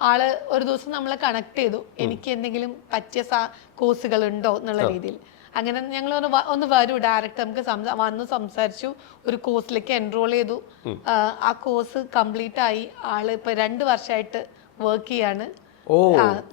ആള് ഒരു ദിവസം നമ്മളെ കണക്ട് ചെയ്തു, എനിക്ക് എന്തെങ്കിലും പറ്റിയ കോഴ്സുകൾ ഉണ്ടോ എന്നുള്ള രീതിയിൽ. അങ്ങനെ ഞങ്ങൾ ഒന്ന് വരൂ ഡയറക്റ്റ് നമുക്ക് വന്ന് സംസാരിച്ചു, ഒരു കോഴ്സിലേക്ക് എൻറോൾ ചെയ്തു. ആ കോഴ്സ് കംപ്ലീറ്റ് ആയി. ആള് ഇപ്പൊ 2 വർഷമായിട്ട് വർക്ക് ചെയ്യാണ്.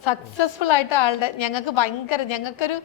സക്സസ്ഫുൾ ആയിട്ട് ആളുടെ ഞങ്ങൾക്കൊരു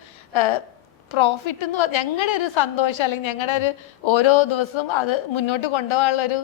പ്രോഫിറ്റ് എന്ന് പറഞ്ഞാൽ ഞങ്ങളുടെ ഒരു സന്തോഷം അല്ലെങ്കിൽ ഞങ്ങളുടെ ഒരു ഓരോ ദിവസവും അത് മുന്നോട്ട് കൊണ്ടുപോകാനുള്ള ഒരു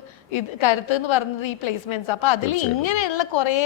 കരുത്ത് എന്ന് പറയുന്നത് ഈ പ്ലേസ്മെന്റ്സ്. അപ്പൊ അതിൽ ഇങ്ങനെയുള്ള കുറേ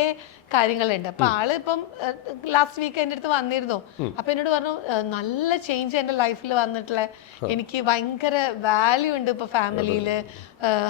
കാര്യങ്ങളുണ്ട്. അപ്പൊ ആള് ഇപ്പം ലാസ്റ്റ് വീക്ക് എൻ്റെ അടുത്ത് വന്നിരുന്നു. അപ്പൊ എന്നോട് പറഞ്ഞു നല്ല ചേഞ്ച് എൻ്റെ ലൈഫിൽ വന്നിട്ടുള്ള, എനിക്ക് ഭയങ്കര വാല്യൂ ഉണ്ട് ഇപ്പൊ ഫാമിലിയില്,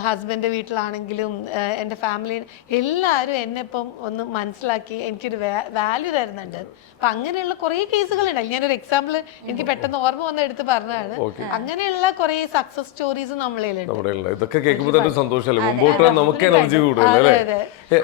ഹസ്ബൻഡ് വീട്ടിലാണെങ്കിലും എൻ്റെ ഫാമിലി എല്ലാവരും എന്നെ ഇപ്പം ഒന്ന് മനസ്സിലാക്കി എനിക്കൊരു വാല്യൂ തരുന്നുണ്ട്. അപ്പൊ അങ്ങനെയുള്ള കുറെ കേസുകളുണ്ട്. ഞാനൊരു എക്സാമ്പിൾ എനിക്ക് പെട്ടെന്ന് ഓർമ്മ വന്ന് എടുത്ത് പറഞ്ഞതാണ്. അങ്ങനെയുള്ള കുറെ സക്സസ് സ്റ്റോറീസ് നമ്മളേലുണ്ട്.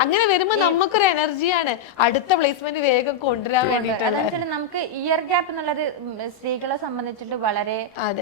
അങ്ങനെ വരുമ്പോ നമുക്കൊരു എനർജി എനർജിയാണ് അടുത്ത പ്ലേസ്മെന്റ് വേഗം കൊണ്ടുവരാൻ വേണ്ടിയിട്ടുള്ള. അതെന്നുവെച്ചാൽ നമുക്ക് ഇയർ ഗ്യാപ്പ് എന്നുള്ളത് സ്ത്രീകളെ സംബന്ധിച്ചിട്ട് വളരെ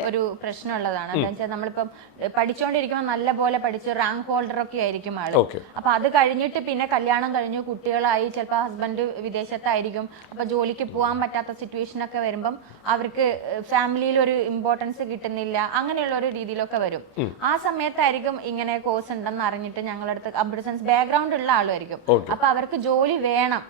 ഒരു പ്രശ്നമുള്ളതാണ്. എന്താ വെച്ചാൽ നമ്മളിപ്പം പഠിച്ചുകൊണ്ടിരിക്കുമ്പോൾ നല്ല പോലെ പഠിച്ച് റാങ്ക് ഹോൾഡർ ഒക്കെ ആയിരിക്കും ആള്. അപ്പൊ അത് കഴിഞ്ഞിട്ട് പിന്നെ കല്യാണം കഴിഞ്ഞു, കുട്ടികളായി, ചിലപ്പോൾ ഹസ്ബൻഡ് വിദേശത്തായിരിക്കും. അപ്പൊ ജോലിക്ക് പോകാൻ പറ്റാത്ത സിറ്റുവേഷൻ ഒക്കെ വരുമ്പം അവർക്ക് ഫാമിലിയിൽ ഒരു ഇമ്പോർട്ടൻസ് കിട്ടുന്നില്ല, അങ്ങനെയുള്ള ഒരു രീതിയിലൊക്കെ വരും. ആ സമയത്തായിരിക്കും ഇങ്ങനെ കോഴ്സ് ഉണ്ടെന്ന് അറിഞ്ഞിട്ട് ഞങ്ങളടുത്ത് കമ്പ്യൂട്ടർ സയൻസ് ബാക്ക്ഗ്രൗണ്ട് ഉള്ള ആളുമായിരിക്കും. അപ്പൊ അവർക്ക് ജോലി വേണം,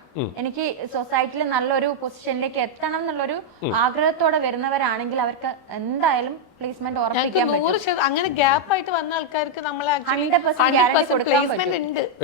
എനിക്ക് സൊസൈറ്റിയിൽ നല്ലൊരു പൊസിഷനിലേക്ക് എത്തണം എന്നുള്ളൊരു ആഗ്രഹത്തോടെ വരുന്നവരാണെങ്കിൽ അവർക്ക് എന്തായാലും പ്ലേസ്മെന്റ് ഉറപ്പിക്കാൻ പറ്റും. അങ്ങനെ ഗ്യാപ്പ് ആയിട്ട് വന്ന ആൾക്കാർക്ക് നമ്മൾ 100% പ്ലേസ്മെന്റ്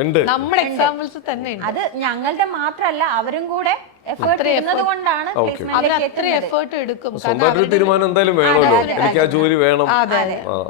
ഉണ്ട്. നമ്മുടെ എക്സാമ്പിൾസ് തന്നെ ഉണ്ട്. അത് ഞങ്ങളുടെ മാത്രല്ല, അവരും കൂടെ എഫേർട്ട് ഇടുന്നത് കൊണ്ടാണ് അത്ര എഫേർട്ട് എടുക്കും. സ്വന്തമായിട്ടൊരു തീരുമാനം എന്തായാലും വേണമല്ലോ, എനിക്ക് ആ ജോലി വേണം.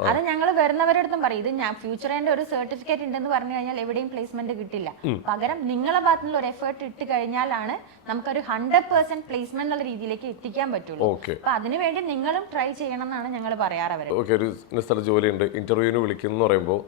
അത് ഞങ്ങൾ വരുന്നവരടുത്തും പറയും, ഇത് ഞാൻ ഫ്യൂച്ചറിന്റെ ഒരു സർട്ടിഫിക്കറ്റ് ഉണ്ടെന്ന് പറഞ്ഞു കഴിഞ്ഞാൽ എവിടെയും പ്ലേസ്മെന്റ് കിട്ടില്ല. പകരം നിങ്ങളെ ഭാഗത്തുനിന്ന് ഒരു എഫേർട്ട് ഇട്ട് കഴിഞ്ഞാലാണ് നമുക്കൊരു 100% പ്ലേസ്മെന്റ് എന്നുള്ള രീതിയിലേക്ക് എത്തിക്കാൻ പറ്റുള്ളൂ. അപ്പൊ അതിനുവേണ്ടി നിങ്ങളും ട്രൈ ചെയ്യണം എന്നാണ് ഞങ്ങൾ പറയാറ് അവര്. ഒരു സ്ഥലത്ത് ജോലിയുണ്ട്, ഇന്റർവ്യൂവിന് വിളിക്കുന്നു പറയുമ്പോൾ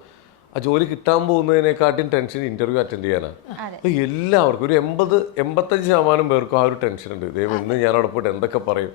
ആ ജോലി കിട്ടാൻ പോകുന്നതിനെക്കാട്ടും ടെൻഷൻ ഇന്റർവ്യൂ അറ്റൻഡ് ചെയ്യാനാണ്. അപ്പൊ എല്ലാവർക്കും ഒരു 80-85% പേർക്കും ആ ഒരു ടെൻഷൻ ഉണ്ട്. ദൈവം ഇന്ന് ഞാൻ അവിടെ പോയിട്ട് എന്തൊക്കെ പറയും.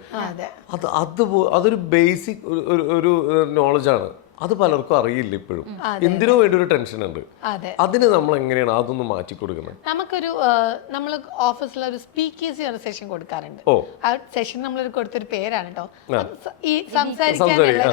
അതൊരു ബേസിക് ഒരു നോളജാണ്. അത് പലർക്കും അറിയില്ല ഇപ്പോഴും. എന്തിനോ വേണ്ടി ഒരു ടെൻഷൻ ഉണ്ട്. അതിന് നമ്മൾ എങ്ങനെയാണ് അതൊന്ന് മാറ്റി കൊടുക്കുന്നത്? നമുക്കൊരു നമ്മൾ ഓഫീസിൽ ഒരു സ്പീക്കേഴ്സ് സെഷൻ കൊടുക്കാറുണ്ട്. ആ സെഷൻ നമ്മൾ കൊടുത്തൊരു പേരാണ് കേട്ടോ, ഈ സംസാരിക്കാനുള്ള.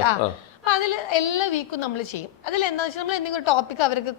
അപ്പൊ അതിൽ എല്ലാ വീക്കും നമ്മൾ ചെയ്യും. അതിൽ എന്താ വെച്ചാൽ നമ്മൾ എന്തെങ്കിലും ടോപ്പിക് അവർക്ക്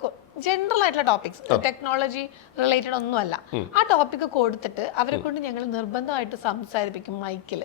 ജനറൽ ആയിട്ടുള്ള ടോപ്പിക്സ്, ടെക്നോളജി റിലേറ്റഡ് ഒന്നുമല്ല, ആ ടോപ്പിക് കൊടുത്തിട്ട് അവരെ കൊണ്ട് ഞങ്ങൾ നിർബന്ധമായിട്ട് സംസാരിപ്പിക്കും മൈക്കിൽ.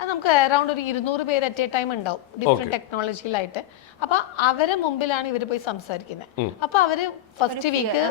അത് നമുക്ക് അറൌണ്ട് ഒരു 200 പേര് അറ്റ് എ ടൈം ഉണ്ടാവും, ഡിഫറെന്റ് ടെക്നോളജിയിലായിട്ട്. അപ്പൊ അവരെ മുമ്പിലാണ് ഇവർ പോയി സംസാരിക്കുന്നത്. അപ്പൊ അവര് ഫസ്റ്റ് വീക്ക്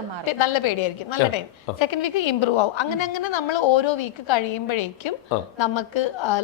നല്ല പേടിയായിരിക്കും, നല്ല ടൈം. സെക്കൻഡ് വീക്ക് ഇമ്പ്രൂവ് ആവും. അങ്ങനെ അങ്ങനെ നമ്മൾ ഓരോ വീക്ക് കഴിയുമ്പോഴേക്കും നമുക്ക്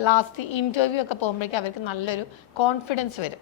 ലാസ്റ്റ് ഇന്റർവ്യൂ ഒക്കെ പോകുമ്പോഴേക്കും അവർക്ക് നല്ലൊരു കോൺഫിഡൻസ് വരും.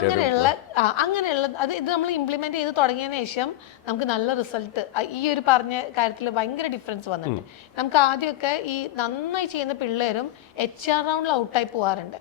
അങ്ങനെയുള്ള അത് ഇത് നമ്മൾ ഇംപ്ലിമെന്റ് ചെയ്ത് തുടങ്ങിയതിനു ശേഷം നമുക്ക് നല്ല റിസൾട്ട് ഈ ഒരു പറഞ്ഞ കാര്യത്തിൽ ഭയങ്കര ഡിഫറൻസ് വന്നിട്ടുണ്ട്. നമുക്ക് ആദ്യമൊക്കെ ഈ നന്നായി ചെയ്യുന്ന പിള്ളേരും HR റൗണ്ടിൽ ഔട്ടായി പോവാറുണ്ട്.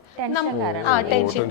ടെൻഷൻ.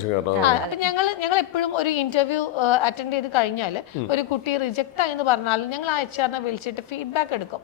അപ്പൊ ഞങ്ങൾ എപ്പോഴും ഒരു ഇന്റർവ്യൂ അറ്റൻഡ് ചെയ്ത് കഴിഞ്ഞാൽ ഒരു കുട്ടി റിജക്ട് ആയെന്ന് പറഞ്ഞാലും ഞങ്ങൾ ആ HR വിളിച്ചിട്ട് ഫീഡ്ബാക്ക് എടുക്കും.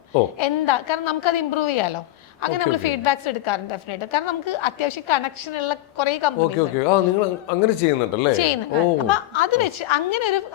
എന്താ, കാരണം നമുക്കത് ഇമ്പ്രൂവ് ചെയ്യാലോ. അങ്ങനെ നമ്മൾ ഫീഡ്ബാക്സ് എടുക്കാറുണ്ട് ഡെഫിനറ്റ്. കാരണം നമുക്ക് അത്യാവശ്യം കണക്ഷൻ ഉള്ള കുറെ കമ്പനീസ് ചെയ്യുന്നുണ്ട്. അപ്പൊ അത് വെച്ച്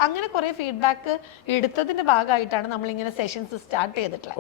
അങ്ങനെ കുറെ ഫീഡ്ബാക്ക് എടുത്തതിന്റെ ഭാഗമായിട്ടാണ് നമ്മൾ ഇങ്ങനെ സെഷൻസ് സ്റ്റാർട്ട് ചെയ്തിട്ടുള്ളത്.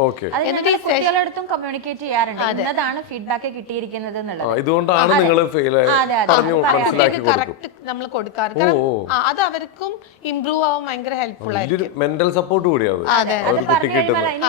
കുട്ടികളടുത്തും കമ്മ്യൂണിക്കേറ്റ് ചെയ്യാറുണ്ട്, എന്നതാണ് ഫീഡ്ബാക്ക് കിട്ടിയിരിക്കുന്നത് എന്നുള്ളത്. കറക്റ്റ് നമ്മൾ കൊടുക്കാറ്. കാരണം അത് അവർക്കും ഇമ്പ്രൂവ് ആവാൻ ഭയങ്കര ഹെൽപ്ഫുൾ ആയിരിക്കും. മെന്റൽ സപ്പോർട്ട് കൂടിയാണ്.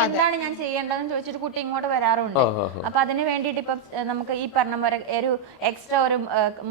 എന്താണ് ഞാൻ ചെയ്യേണ്ടതെന്ന് ചോദിച്ചിട്ട് കുട്ടി ഇങ്ങോട്ട് വരാറുണ്ട്. അപ്പൊ അതിന് വേണ്ടിയിട്ട് ഇപ്പൊ നമുക്ക് ഈ പറഞ്ഞ പോലെ ഒരു എക്സ്ട്രാ ഒരു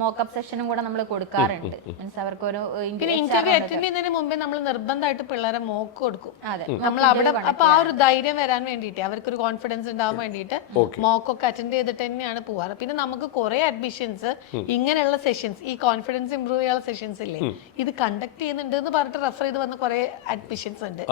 മോക്കപ്പ് സെഷനും കൂടെ നമ്മൾ കൊടുക്കാറുണ്ട്. മീൻസ് അവർക്ക് ഒരു ഇന്റർവ്യൂ അറ്റൻഡ് ചെയ്യുന്നതിന് മുമ്പേ നമ്മൾ നിർബന്ധമായിട്ട് പിള്ളേരെ മോക്ക് കൊടുക്കും. നമ്മൾ അവിടെ അപ്പൊ ആ ഒരു ധൈര്യം വരാൻ വേണ്ടിയിട്ട് അവർക്കൊരു കോൺഫിഡൻസ് ഉണ്ടാവാൻ വേണ്ടിയിട്ട് മോക്കൊക്കെ അറ്റൻഡ് ചെയ്തിട്ട് തന്നെയാണ് പോവാറ്. പിന്നെ നമുക്ക് കുറെ അഡ്മിഷൻസ് ഇങ്ങനെയുള്ള സെഷൻസ്, ഈ കോൺഫിഡൻസ് ഇമ്പ്രൂവ് ചെയ്യാനുള്ള സെഷൻസ് ഇല്ലേ, ഇത് കണ്ടക്ട് ചെയ്യുന്നുണ്ട് എന്ന് പറഞ്ഞിട്ട് റെഫർ ചെയ്ത് വന്ന കുറെ അഡ്മിഷൻസ് ഉണ്ട്.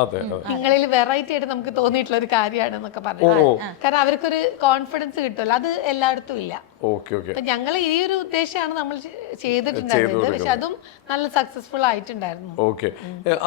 നിങ്ങളിൽ വെറൈറ്റി ആയിട്ട് നമുക്ക് തോന്നിയിട്ടുള്ള ഒരു കാര്യമാണ് എന്നൊക്കെ പറഞ്ഞു. കാരണം അവർക്കൊരു കോൺഫിഡൻസ് കിട്ടുമല്ലോ, അത് എല്ലായിടത്തും ഇല്ല. ഞങ്ങൾ ഈ ഒരു ഉദ്ദേശമാണ് നമ്മൾ ചെയ്തിട്ടുണ്ടായിരുന്നത്. പക്ഷെ അതും നല്ല സക്സസ്ഫുൾ ആയിട്ടുണ്ടായിരുന്നു. ഓക്കെ,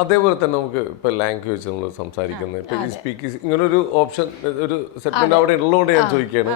അതേപോലെ തന്നെ നമുക്ക് ഇപ്പൊ ലാംഗ്വേജ് നമ്മൾ സംസാരിക്കുന്നത് സ്പീക്കിംഗ് ഇങ്ങനെ ഒരു ഓപ്ഷൻ ഒരു സെഗ്മെന്റ് അവിടെ ഉള്ളതുകൊണ്ട് ഞാൻ ചോദിക്കുകയാണ്.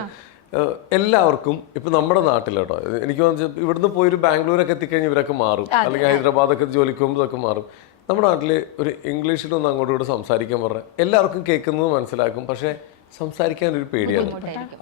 എല്ലാവർക്കും ഇപ്പൊ നമ്മുടെ നാട്ടിലോട്ടോ എനിക്ക് തോന്നുന്നു ഇവിടുന്ന് പോയി ഒരു ബാംഗ്ലൂരൊക്കെ എത്തിക്കഴിഞ്ഞാൽ ഇവരൊക്കെ മാറും, അല്ലെങ്കിൽ ഹൈദരാബാദൊക്കെ ജോലിക്ക് പോകുമ്പോൾ ഇതൊക്കെ മാറും. നമ്മുടെ നാട്ടിൽ ഒരു ഇംഗ്ലീഷിലൊന്നും അങ്ങോട്ടും കൂടെ സംസാരിക്കാൻ പറഞ്ഞാൽ എല്ലാവർക്കും കേൾക്കുന്നത് മനസ്സിലാക്കും, പക്ഷേ സംസാരിക്കാൻ ഒരു പേടിയാണ്.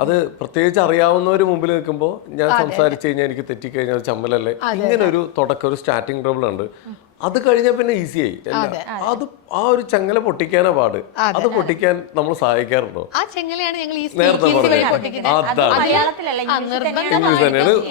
അത് പ്രത്യേകിച്ച് അറിയാവുന്നവർ മുമ്പിൽ നിൽക്കുമ്പോൾ ഞാൻ സംസാരിച്ചു കഴിഞ്ഞാൽ എനിക്ക് തെറ്റിക്കഴിഞ്ഞാൽ ഒരു ചമ്മലല്ലേ, ഇങ്ങനെ ഒരു തുടക്കം, ഒരു സ്റ്റാർട്ടിങ് ട്രബിൾ ഉണ്ട്. അത് കഴിഞ്ഞാൽ പിന്നെ ഈസി ആയി. അത് ആ ഒരു ചങ്ങല പൊട്ടിക്കാനാ പാട്. അത് പൊട്ടിക്കാൻ നമ്മൾ സഹായിക്കാറുണ്ടോ? ആ ചങ്ങലയാണ് ഞങ്ങൾ ഈ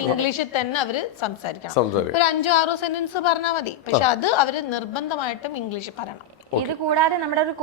ഇംഗ്ലീഷിൽ തന്നെ അവര് സംസാരിക്കണം. ഒരു 5-6 സെന്റൻസ് പറഞ്ഞാൽ മതി, പക്ഷെ അത് അവര് നിർബന്ധമായിട്ടും ഇംഗ്ലീഷ് പറയണം. ഇത് കൂടാതെ നമ്മുടെ ഒരു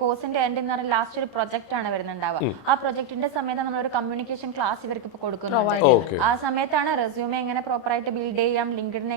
കോഴ്സിന്റെ എൻഡ് എന്ന് പറഞ്ഞാൽ ലാസ്റ്റ് ഒരു പ്രൊജക്ട് ആണ് വരുന്നുണ്ടാവുക. ആ പ്രൊജക്ടിന്റെ സമയത്ത് നമ്മൾ ഒരു കമ്മ്യൂണിക്കേഷൻ ക്ലാസ് ഇവർക്ക് ഇപ്പൊ കൊടുക്കുന്നുണ്ട്. ആ സമയത്താണ് റെസ്യൂമെ എങ്ങനെ പ്രോപ്പർ ആയിട്ട് ബിൽഡ് ചെയ്യാം, ലിങ്ക്ഡിൻ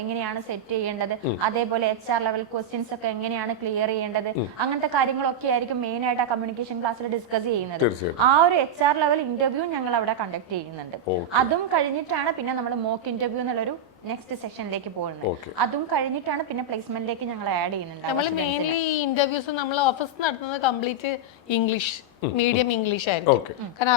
എങ്ങനെയാണ് സെറ്റ് ചെയ്യേണ്ടത്, അതേപോലെ HR ലെവൽ ക്വസ്റ്റ്യൻസ് ഒക്കെ എങ്ങനെയാണ് ക്ലിയർ ചെയ്യേണ്ടത്, അങ്ങനത്തെ കാര്യങ്ങളൊക്കെ ആയിരിക്കും മെയിൻ ആയിട്ട് ആ കമ്മ്യൂണിക്കേഷൻ ക്ലാസ്സിൽ ഡിസ്കസ് ചെയ്യുന്നത്. ആ ഒരു HR ലെവൽ ഇന്റർവ്യൂ ഞങ്ങൾ അവിടെ കണ്ടക്ട് ചെയ്യുന്നുണ്ട്. അതും കഴിഞ്ഞിട്ടാണ് പിന്നെ നമ്മൾ മോക്ക് ഇന്റർവ്യൂ എന്നുള്ളൊരു നെക്സ്റ്റ് സെക്ഷനിലേക്ക് പോകുന്നത്. അതും കഴിഞ്ഞിട്ടാണ് പിന്നെ പ്ലേസ്മെന്റിലേക്ക് ഞങ്ങൾ ആഡ് ചെയ്യുന്നുണ്ട്. നമ്മൾ മെയിൻലി ഈ ഇന്റർവ്യൂസ് നമ്മൾ ഓഫീസിൽ നടത്തുന്നത് കംപ്ലീറ്റ് ഇംഗ്ലീഷ് മീഡിയം ഇംഗ്ലീഷ് ആയിരിക്കും, കാരണം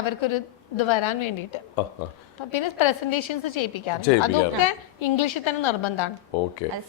അവർക്കൊരു ഇത് വരാൻ വേണ്ടിയിട്ട്. പിന്നെ പ്രസന്റേഷൻസ് ചെയ്യിപ്പിക്കാറുണ്ട്, അതൊക്കെ ഇംഗ്ലീഷിൽ തന്നെ നിർബന്ധമാണ്.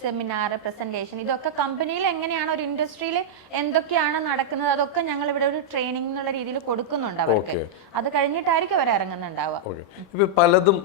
സെമിനാർ, പ്രസന്റേഷൻ, ഇതൊക്കെ കമ്പനിയിൽ എങ്ങനെയാണ് ഒരു ഇൻഡസ്ട്രിയിൽ എന്തൊക്കെയാണ് നടക്കുന്നത് അതൊക്കെ ഞങ്ങൾ ഇവിടെ ഒരു ട്രെയിനിങ് എന്നുള്ള രീതിയിൽ കൊടുക്കുന്നുണ്ട് അവർക്ക്. അത് കഴിഞ്ഞിട്ടായിരിക്കും അവർ ഇറങ്ങുന്നുണ്ടാവുക. ഇപ്പൊ പലതും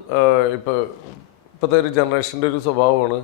ഇപ്പോഴത്തെ ഒരു ജനറേഷന്റെ ഒരു സ്വഭാവമാണ്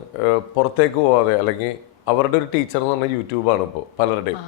പുറത്തേക്ക് പോവാതെ, അല്ലെങ്കിൽ അവരുടെ ഒരു ടീച്ചർ എന്ന് പറഞ്ഞാൽ യൂട്യൂബാണ് ഇപ്പോൾ പലരുടെയും.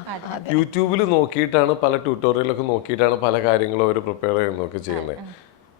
യൂട്യൂബിൽ നോക്കിയിട്ടാണ് പല ട്യൂട്ടോറിയലൊക്കെ നോക്കിയിട്ടാണ് പല കാര്യങ്ങളും അവർ പ്രിപ്പയർ ചെയ്യുന്നതൊക്കെ ചെയ്യുന്നത്.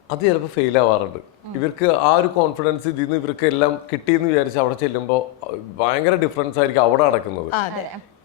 അത് ചിലപ്പോൾ ഫെയിൽ ആവാറുണ്ട്. ഇവർക്ക് ആ ഒരു കോൺഫിഡൻസ് ഇതിൽ നിന്ന് ഇവർക്ക് എല്ലാം കിട്ടിയെന്ന് വിചാരിച്ച് അവിടെ ചെല്ലുമ്പോൾ ഭയങ്കര ഡിഫറൻസ് ആയിരിക്കും അവിടെ നടക്കുന്നത്.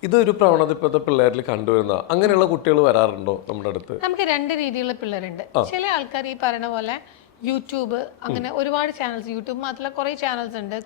ഇതൊരു പ്രവണത ഇപ്പോഴത്തെ പിള്ളേരിൽ കണ്ടുവരുന്ന അങ്ങനെയുള്ള കുട്ടികൾ വരാറുണ്ടോ നമ്മുടെ അടുത്ത്? നമുക്ക് രണ്ട് രീതിയിലുള്ള പിള്ളേരുണ്ട്. ചില ആൾക്കാർ ഈ പറയുന്ന പോലെ യൂട്യൂബ് അങ്ങനെ ഒരുപാട് ചാനൽസ്, യൂട്യൂബ് മാത്രമല്ല കുറെ ചാനൽസ് ഉണ്ട്,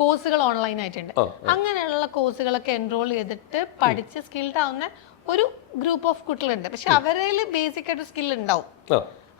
കോഴ്സുകൾ ഓൺലൈൻ ആയിട്ടുണ്ട്. അങ്ങനെയുള്ള കോഴ്സുകളൊക്കെ എൻറോൾ ചെയ്തിട്ട് പഠിച്ച് സ്കിൽഡ് ആവുന്ന ഒരു ഗ്രൂപ്പ് ഓഫ് കുട്ടികളുണ്ട്. പക്ഷെ അവരിൽ ബേസിക് ആയിട്ട് സ്കിൽ ഉണ്ടാവും,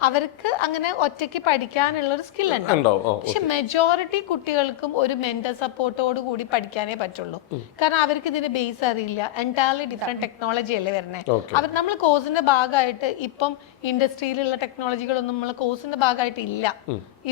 അവർക്ക് അങ്ങനെ ഒറ്റയ്ക്ക് പഠിക്കാനുള്ള ഒരു സ്കിൽ ഉണ്ടാവും. പക്ഷെ മെജോറിറ്റി കുട്ടികൾക്കും ഒരു മെന്റൽ സപ്പോർട്ടോട് കൂടി പഠിക്കാനേ പറ്റുള്ളൂ. കാരണം അവർക്ക് ഇതിന്റെ ബേസ് അറിയില്ല, എൻറ്റയർലി ഡിഫറെന്റ് ടെക്നോളജി അല്ലേ വരുന്നത്. അവർ നമ്മൾ കോഴ്സിന്റെ ഭാഗമായിട്ട് ഇപ്പം ഇൻഡസ്ട്രിയിലുള്ള ടെക്നോളജികളൊന്നും നമ്മൾ കോഴ്സിന്റെ ഭാഗമായിട്ട് ഇല്ല,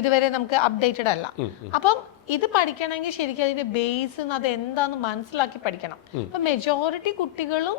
ഇതുവരെ നമുക്ക് അപ്ഡേറ്റഡ് അല്ല. അപ്പം ഇത് പഠിക്കണമെങ്കിൽ ശരിക്കും അതിന്റെ ബേസ് അത് എന്താന്ന് മനസ്സിലാക്കി പഠിക്കണം. അപ്പൊ മെജോറിറ്റി കുട്ടികളും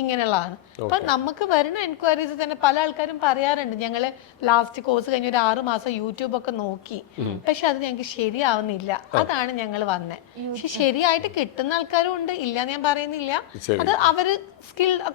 ഇങ്ങനെയുള്ളതാണ്. അപ്പൊ നമുക്ക് വരുന്ന എൻക്വയറീസ് തന്നെ പല ആൾക്കാരും പറയാറുണ്ട്, ഞങ്ങള് ലാസ്റ്റ് കോഴ്സ് കഴിഞ്ഞ ഒരു 6 മാസം യൂട്യൂബ് ഒക്കെ നോക്കി, പക്ഷെ അത് ഞങ്ങൾക്ക് ശരിയാവുന്നില്ല, അതാണ് ഞങ്ങൾ വന്നത്. പക്ഷെ ശരിയായിട്ട് കിട്ടുന്ന ആൾക്കാരും ഉണ്ട്, ഇല്ലാന്ന് ഞാൻ പറയുന്നില്ല. അത് അവര്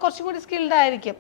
കുറച്ചും കൂടി സ്കിൽഡ് ആയിരിക്കും,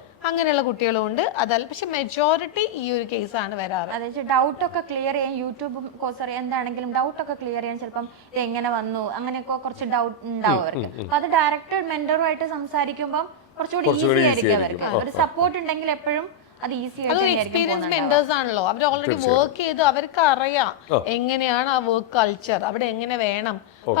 അങ്ങനെയുള്ള കുട്ടികളും ഉണ്ട്. അതല്ല, പക്ഷെ മെജോറിറ്റി ഈ ഒരു കേസാണ് വരാറ്. അതായത് ഡൗട്ട് ഒക്കെ ക്ലിയർ ചെയ്യാൻ യൂട്യൂബ് കോഴ്സ് എന്താണെങ്കിലും ഡൗട്ട് ഒക്കെ ക്ലിയർ ചെയ്യാൻ ചിലപ്പം ഇത് എങ്ങനെ വന്നു അങ്ങനെയൊക്കെ കുറച്ച് ഡൗട്ട് ഉണ്ടാവും അവർക്ക്. അപ്പൊ അത് ഡയറക്റ്റ് മെന്ററുമായിട്ട് സംസാരിക്കുമ്പോൾ കുറച്ചുകൂടി ഈസി ആയിരിക്കും അവർക്ക്. ഒരു സപ്പോർട്ട് ഉണ്ടെങ്കിൽ എപ്പോഴും അത് ഈസി ആയിട്ട്. എക്സ്പീരിയൻസ് മെന്റേഴ്സ് ആണല്ലോ, അവർ ഓൾറെഡി വർക്ക് ചെയ്ത് അവർക്ക് അറിയാം എങ്ങനെയാണ് ആ വർക്ക് കൾച്ചർ, അവിടെ എങ്ങനെ വേണം. അപ്പൊ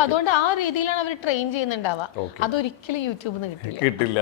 അതുകൊണ്ട് ആ രീതിയിലാണ് അവർ ട്രെയിൻ ചെയ്യുന്നുണ്ടാവുക. അതൊരിക്കലും യൂട്യൂബിൽ നിന്ന് കിട്ടില്ല.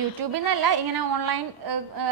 യൂട്യൂബിൽ നിന്നല്ല, ഇങ്ങനെ ഓൺലൈൻ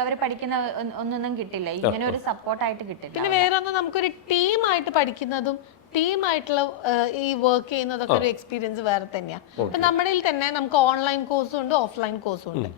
അവർ പഠിക്കുന്ന ഒന്നും കിട്ടില്ല, ഇങ്ങനെ ഒരു സപ്പോർട്ടായിട്ട് കിട്ടില്ല. പിന്നെ വേറെ ഒന്ന്, നമുക്കൊരു ടീമായിട്ട് പഠിക്കുന്നതും ടീമായിട്ടുള്ള ഈ വർക്ക് ചെയ്യുന്നതൊക്കെ ഒരു എക്സ്പീരിയൻസ് വേറെ തന്നെയാണ്. അപ്പൊ നമ്മുടെ തന്നെ നമുക്ക് ഓൺലൈൻ കോഴ്സും ഉണ്ട്, ഓഫ്ലൈൻ കോഴ്സും ഉണ്ട്.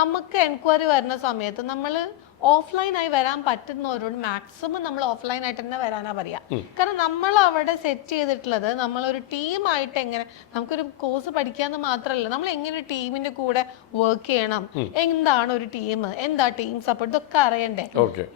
നമുക്ക് എൻക്വയറി വരുന്ന സമയത്ത് നമ്മൾ ഓഫ്ലൈൻ ആയി വരാൻ പറ്റുന്നവരോട് മാക്സിമം നമ്മൾ ഓഫ്ലൈൻ ആയിട്ട് തന്നെ വരാനാ പറയാ. കാരണം നമ്മൾ അവിടെ സെറ്റ് ചെയ്തിട്ടുള്ളത് നമ്മളൊരു ടീമായിട്ട് എങ്ങനെ, നമുക്കൊരു കോഴ്സ് പഠിക്കാന്ന് മാത്രമല്ല, നമ്മൾ എങ്ങനെ ഒരു ടീമിന്റെ കൂടെ വർക്ക് ചെയ്യണം, എന്താണ് ഒരു ടീം, എന്താ ടീം സപ്പോർട്ട്, ഇതൊക്കെ അറിയണ്ടേ.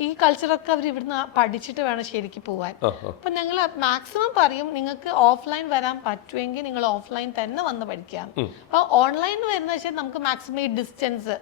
ഈ കൾച്ചറൊക്കെ അവർ ഇവിടുന്ന് പഠിച്ചിട്ട് വേണം ശരിക്കും പോവാൻ. അപ്പൊ ഞങ്ങൾ മാക്സിമം പറയും, നിങ്ങൾക്ക് ഓഫ്ലൈൻ വരാൻ പറ്റുമെങ്കിൽ നിങ്ങൾ ഓഫ്ലൈൻ തന്നെ വന്ന് പഠിക്കാം. അപ്പൊ ഓൺലൈൻ വരുന്ന വെച്ചാൽ നമുക്ക് മാക്സിമം ഈ ഡിസ്റ്റൻസ്,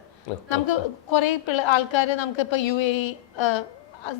നമുക്ക് കുറെ ആൾക്കാർ നമുക്കിപ്പോ UAE,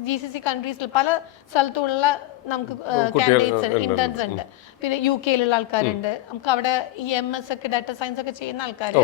GCC കൺട്രീസിൽ പല സ്ഥലത്തുള്ള നമുക്ക് കാൻഡിഡേറ്റ്സ് ഇന്റേൺസ് ഉണ്ട്. പിന്നെ UK-യിലുള്ള ആൾക്കാരുണ്ട്, നമുക്ക് അവിടെ ഈ MS ഒക്കെ ഡാറ്റ സയൻസ് ഒക്കെ ചെയ്യുന്ന ആൾക്കാർ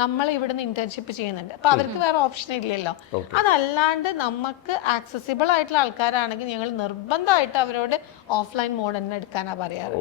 നമ്മൾ ഇവിടുന്ന് ഇന്റേൺഷിപ്പ് ചെയ്യുന്നുണ്ട്. അപ്പൊ അവർക്ക് വേറെ ഓപ്ഷൻ ഇല്ലല്ലോ. അതല്ലാണ്ട് നമുക്ക് ആക്സസിബിൾ ആയിട്ടുള്ള ആൾക്കാരാണെങ്കിൽ ഞങ്ങൾ നിർബന്ധമായിട്ട് അവരോട് ഓഫ്ലൈൻ മോഡ് തന്നെ എടുക്കാനാ പറയാറ്.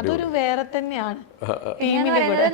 അതൊരു വേറെ തന്നെയാണ്.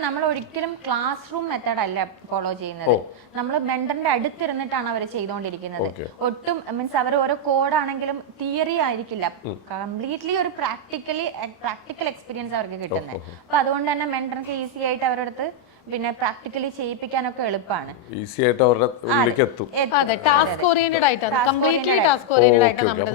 നമ്മൾ ഒരിക്കലും ക്ലാസ് റൂം മെത്തേഡ് അല്ല ഫോളോ ചെയ്യുന്നത്, നമ്മൾ മെന്ററിന്റെ അടുത്തിരുന്നിട്ടാണ് അവർ ചെയ്തുകൊണ്ടിരിക്കുന്നത്. ഒട്ടും മീൻസ് അവർ ഓരോ കോഡാണെങ്കിലും തിയറി ആയിരിക്കില്ല, കംപ്ലീറ്റ്ലി ഒരു പ്രാക്ടിക്കൽ എക്സ്പീരിയൻസ് അവർക്ക് കിട്ടുന്നത്. അപ്പൊ അതുകൊണ്ട് തന്നെ മെന്റർക്ക് ഈസി ആയിട്ട് അവരുടെ അടുത്ത് പിന്നെ പ്രാക്ടിക്കലി ചെയ്യിപ്പിക്കാനൊക്കെ എളുപ്പമാണ്, ഈസി ആയിട്ട് അവരുടെ ഉള്ളിലേക്ക് എത്തും. അതെ, ടാസ്ക് ഓറിയന്റഡ് ആയിട്ടാണ്, കംപ്ലീറ്റ്ലി ടാസ്ക് ഓറിയന്റഡ് ആയിട്ടാണ് നമ്മുടെ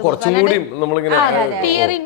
തിയറി.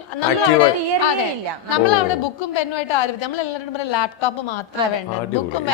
നമ്മൾ അവിടെ ബുക്കും പെന്നും ആയിട്ട് ആരും, നമ്മൾ എല്ലാവരും പറയാം ലാപ്ടോപ്പ് മാത്രമേ വേണ്ടത്, ബുക്കും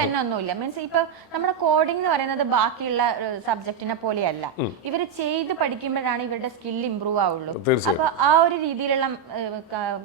പെന്നൊന്നുമില്ല. മീൻസ് ഇപ്പൊ നമ്മുടെ കോഡിംഗ് എന്ന് പറയുന്നത് ബാക്കിയുള്ള സബ്ജക്റ്റിനെ പോലെയല്ല, ഇവര് ചെയ്ത് പഠിക്കുമ്പോഴാണ് ഇവരുടെ സ്കിൽ ഇംപ്രൂവ് ആവുള്ളൂ. അപ്പൊ ആ ഒരു രീതിയിലുള്ള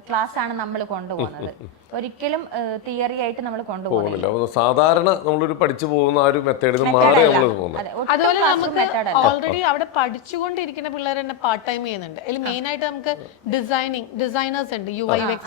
ക്ലാസ് ആണ് നമ്മൾ കൊണ്ടുപോകുന്നത്, ഒരിക്കലും തിയറി ആയിട്ട് നമ്മൾ കൊണ്ടുപോകുന്നില്ല. സാധാരണ നമ്മളൊരു പഠിച്ചു പോകുന്ന ആ ഒരു മെത്തേഡിൽ മാറി നമ്മൾ പോകുന്നത്. അതുപോലെ നമുക്ക് ഓൾറെഡി അവിടെ പഠിച്ചുകൊണ്ടിരിക്കുന്ന പിള്ളേർ തന്നെ പാർട്ട് ടൈം ചെയ്യുന്നുണ്ട്. അതിൽ മെയിൻ ആയിട്ട് നമുക്ക് ഡിസൈനേഴ്സ് ഉണ്ട്, UI UX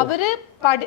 അവര്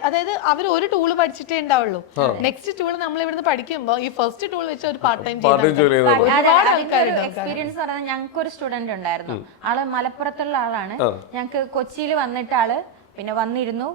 അതായത് അവർ ഒരു ടൂള് പഠിച്ചിട്ടേ ഉണ്ടാവുള്ളൂ. നെക്സ്റ്റ് ടൂൾ നമ്മൾ ഇവിടുന്ന് പഠിക്കുമ്പോൾ ഈ ഫസ്റ്റ് ടൂൾ വെച്ച് ഒരു പാർട്ട് ടൈം ഒരുപാട് ആൾക്കാരുണ്ട്. എക്സ്പീരിയൻസ് പറയുന്നത് ഞങ്ങൾക്ക് ഒരു സ്റ്റുഡന്റ് ഉണ്ടായിരുന്നു, ആള് മലപ്പുറത്തുള്ള ആളാണ്. ഞങ്ങൾക്ക് കൊച്ചിയിൽ വന്നിട്ട് ആള് പിന്നെ വന്നിരുന്നു,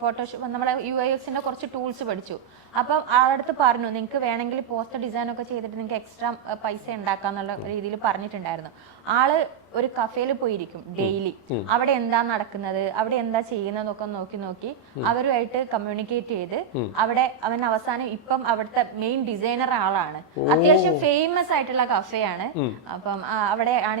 ഫോട്ടോഷോപ്പ് നമ്മുടെ UISന്റെ കുറച്ച് ടൂൾസ് പഠിച്ചു. അപ്പം ആളടുത്ത് പറഞ്ഞു നിങ്ങൾക്ക് വേണമെങ്കിൽ പോസ്റ്റർ ഡിസൈൻ ഒക്കെ ചെയ്തിട്ട് നിങ്ങൾക്ക് എക്സ്ട്രാ പൈസ ഉണ്ടാക്കാന്നുള്ള രീതിയിൽ പറഞ്ഞിട്ടുണ്ടായിരുന്നു. ആള് ഒരു കഫേയിൽ പോയിരിക്കും ഡെയിലി. അവിടെ എന്താ നടക്കുന്നത്, അവിടെ എന്താ ചെയ്യുന്നതൊക്കെ നോക്കി അവരുമായിട്ട് കമ്മ്യൂണിക്കേറ്റ് ചെയ്ത് അവിടെ അവൻ അവസാനം ഇപ്പം അവിടുത്തെ മെയിൻ ഡിസൈനർ ആളാണ്. അത്യാവശ്യം ഫേമസ് ആയിട്ടുള്ള കഫേയാണ്. അപ്പം അവിടെ ആണ്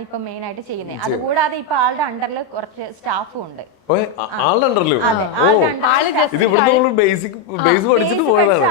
ഇപ്പൊ മെയിൻ ആയിട്ട് ചെയ്യുന്നത്. അതുകൂടാതെ ഇപ്പൊ ആളുടെ അണ്ടറിൽ കുറച്ച് സ്റ്റാഫും ഉണ്ട്.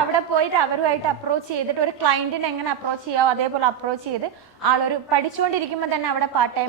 അവിടെ പോയിട്ട് അവരുമായിട്ട് അപ്രോച്ച് ചെയ്തിട്ട് ഒരു ക്ലയന്റിനെ എങ്ങനെ അപ്രോച്ച് ചെയ്യാവോ അതേപോലെ അപ്രോച്ച് ചെയ്ത് ആളൊരു പഠിച്ചുകൊണ്ടിരിക്കുമ്പോ തന്നെ അവിടെ പാർട്ട് ടൈം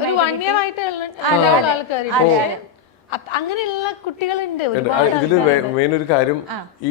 അങ്ങനെയുള്ള കുട്ടികളുണ്ട്. ഇതില് മെയിൻ ഒരു കാര്യം, ഈ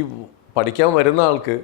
പഠിക്കാൻ വരുന്ന ആൾക്ക്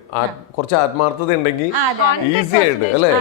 കുറച്ച് ആത്മാർത്ഥത ഉണ്ടെങ്കിൽ ഈസി ആയിട്ട് അല്ലെ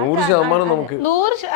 100% നമുക്ക്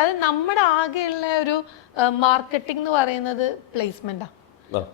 അത് നമ്മുടെ ആകെയുള്ള ഒരു മാർക്കറ്റിംഗ് എന്ന് പറയുന്നത് പ്ലേസ്മെന്റാ.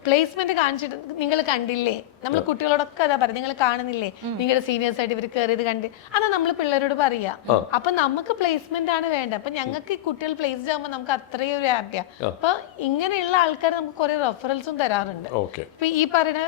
പ്ലേസ്മെന്റ് കാണിച്ചിട്ട് നിങ്ങൾ കണ്ടില്ലേ, നമ്മൾ കുട്ടികളോടൊക്കെ അതാ പറയാം, നിങ്ങൾ കാണുന്നില്ലേ നിങ്ങളുടെ സീനിയേഴ്സ് ആയിട്ട് ഇവർ കയറിയത് കണ്ട്, അതാ നമ്മൾ പിള്ളേരോട് പറയാ. അപ്പൊ നമുക്ക് പ്ലേസ്മെന്റ് ആണ് വേണ്ടത്. അപ്പൊ ഞങ്ങൾക്ക് കുട്ടികൾ പ്ലേസ്ഡ് ആകുമ്പോൾ നമുക്ക് അത്രയും ഒരു ഹാപ്പിയാ. അപ്പൊ ഇങ്ങനെയുള്ള ആൾക്കാർ നമുക്ക് കുറെ റെഫറൻസും തരാറുണ്ട്. ഇപ്പൊ ഈ പറയുന്ന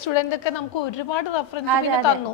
സ്റ്റുഡന്റ് ഒക്കെ നമുക്ക് ഒരുപാട് റെഫറൻസ് തന്നു.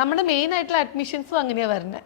നമ്മുടെ മെയിൻ ആയിട്ടുള്ള അഡ്മിഷൻസും അങ്ങനെയാ വരുന്നത്,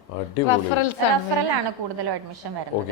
റെഫറലാണ് കൂടുതലും അഡ്മിഷൻ വരുന്നത്.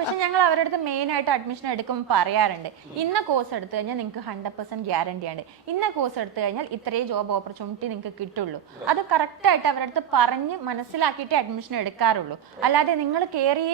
പക്ഷെ ഞങ്ങൾ അവരുടെ അടുത്ത് മെയിൻ ആയിട്ട് അഡ്മിഷൻ എടുക്കുമ്പോൾ പറയാറുണ്ട്, ഇന്ന കോഴ്സ് എടുത്തു കഴിഞ്ഞാൽ നിങ്ങൾക്ക് 100% ഗ്യാരണ്ടിയാണ്, ഇന്ന കോഴ്സ് എടുത്തു കഴിഞ്ഞാൽ ഇത്രയും ജോബ് ഓപ്പർച്യൂണിറ്റി നിങ്ങൾക്ക് കിട്ടുള്ളൂ. അത് കറക്റ്റായിട്ട് അവരുടെ അടുത്ത് പറഞ്ഞ് മനസ്സിലാക്കിയിട്ട് അഡ്മിഷൻ എടുക്കാറുള്ളൂ. അല്ലാതെ നിങ്ങൾ കയറി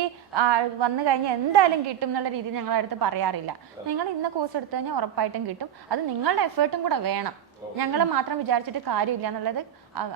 വന്നു കഴിഞ്ഞാൽ എന്തായാലും കിട്ടും എന്നുള്ള രീതിയിൽ ഞങ്ങളുടെ അടുത്ത് പറയാറില്ല. നിങ്ങൾ ഇന്ന കോഴ്സ് എടുത്തു കഴിഞ്ഞാൽ ഉറപ്പായിട്ടും കിട്ടും, അത് നിങ്ങളുടെ എഫേർട്ടും കൂടെ വേണം, ഞങ്ങൾ മാത്രം വിചാരിച്ചിട്ട് കാര്യമില്ല എന്നുള്ളത്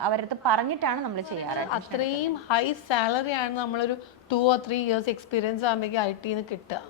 അവരടുത്ത് പറഞ്ഞിട്ടാണ് നമ്മൾ ചെയ്യാറ്. അത്രയും ഹൈ സാലറി ആണ് നമ്മളൊരു 2 or 3 years എക്സ്പീരിയൻസ് ആകുമ്പോഴേക്കും IT കിട്ടുക.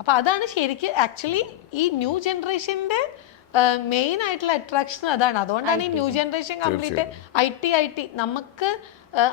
അപ്പൊ അതാണ് ശരിക്കും ആക്ച്വലി ഈ ന്യൂ ജനറേഷന്റെ മെയിൻ ആയിട്ടുള്ള അട്രാക്ഷൻ അതാണ്. അതുകൊണ്ടാണ് ഈ ന്യൂ ജനറേഷൻ കംപ്ലീറ്റ് IT. നമുക്ക്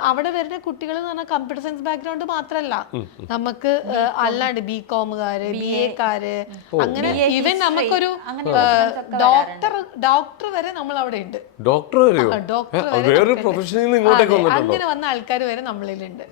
അവിടെ വരുന്ന കുട്ടികൾ എന്ന് പറഞ്ഞാൽ കമ്പ്യൂട്ടർ സയൻസ് ബാക്ക്ഗ്രൗണ്ട് മാത്രമല്ല, നമുക്ക് അല്ലാണ്ട് BCom-കാര്, BA-കാര്, അങ്ങനെ ഈവൻ നമുക്കൊരു ഡോക്ടർ വരെ നമ്മൾ അവിടെ ഉണ്ട്. അങ്ങനെ വന്ന ആൾക്കാർ വരെ നമ്മളിലുണ്ട്.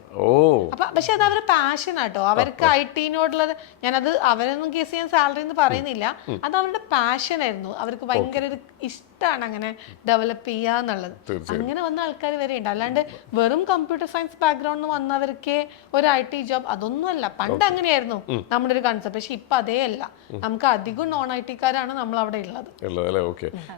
അപ്പൊ പക്ഷെ അത് അവരുടെ പാഷൻ ആട്ടോ. അവർക്ക് IT-നോടുള്ളത്, ഞാനത് അവരൊന്നും കേസ് ചെയ്യാൻ സാലറി എന്ന് പറയുന്നില്ല, അത് അവരുടെ പാഷൻ ആയിരുന്നു. അവർക്ക് ഭയങ്കര ഒരു ഇഷ്ടമാണ് അങ്ങനെ ഡെവലപ്പ് ചെയ്യാന്നുള്ളത്. അങ്ങനെ വന്ന ആൾക്കാർ വരെ ഉണ്ട്. അല്ലാണ്ട് വെറും കമ്പ്യൂട്ടർ സയൻസ് ബാക്ക്ഗ്രൗണ്ട് വന്നവർക്ക് ഒരു IT ജോബ് അതൊന്നുമല്ല. പണ്ട് അങ്ങനെയായിരുന്നു നമ്മുടെ ഒരു കൺസെപ്റ്റ്. പക്ഷെ ഇപ്പൊ അതേ അല്ല, നമുക്ക് അധികം നോൺ IT-കാരാണ് നമ്മൾ അവിടെ ഉള്ളത്.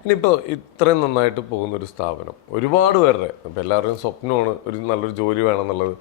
ഇനിയിപ്പോ ഇത്രയും നന്നായിട്ട് പോകുന്ന ഒരു സ്ഥാപനം, ഒരുപാട് പേരുടെ എല്ലാവരുടെയും സ്വപ്നമാണ് ഒരു നല്ലൊരു ജോലി വേണം എന്നുള്ളത്.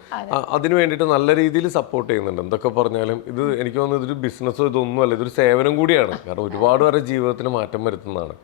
അതിന് വേണ്ടിയിട്ട് നല്ല രീതിയിൽ സപ്പോർട്ട് ചെയ്യുന്നുണ്ട്. എന്തൊക്കെ പറഞ്ഞാലും ഇത് എനിക്ക് തോന്നുന്നത് ഇതൊരു ബിസിനസ്സോ ഇതൊന്നുമല്ല, ഇതൊരു സേവനം കൂടിയാണ്. കാരണം ഒരുപാട് പേരുടെ ജീവിതത്തിന് മാറ്റം വരുത്തുന്നതാണ്.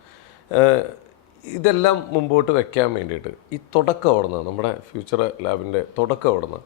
ഇതെല്ലാം മുമ്പോട്ട് വെക്കാൻ വേണ്ടിയിട്ട് ഈ തുടക്കം എവിടുന്നാണ്, നമ്മുടെ ഫ്യൂച്ചർ ലാബിന്റെ തുടക്കം എവിടുന്നാണ്?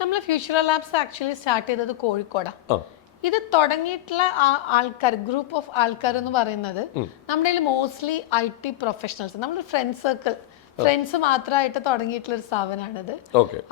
നമ്മൾ ഫ്യൂച്ചർ ലാബ്സ് ആക്ച്വലി സ്റ്റാർട്ട് ചെയ്തത് കോഴിക്കോടാണ്. ഇത് തുടങ്ങിയിട്ടുള്ള ആൾക്കാർ, ഗ്രൂപ്പ് ഓഫ് ആൾക്കാർ എന്ന് പറയുന്നത് നമ്മുടെ മോസ്റ്റ്ലി IT പ്രൊഫഷണൽസ്, നമ്മുടെ ഫ്രണ്ട് സർക്കിൾ, ഫ്രണ്ട്സ് മാത്രമായിട്ട് തുടങ്ങിയിട്ടുള്ള ഒരു സ്ഥാപനമാണിത്.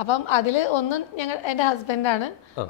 അപ്പം അതിൽ ഒന്ന് എൻ്റെ ഹസ്ബൻഡാണ്.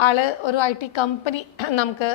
ആള് ഒരു IT കമ്പനി നമുക്ക്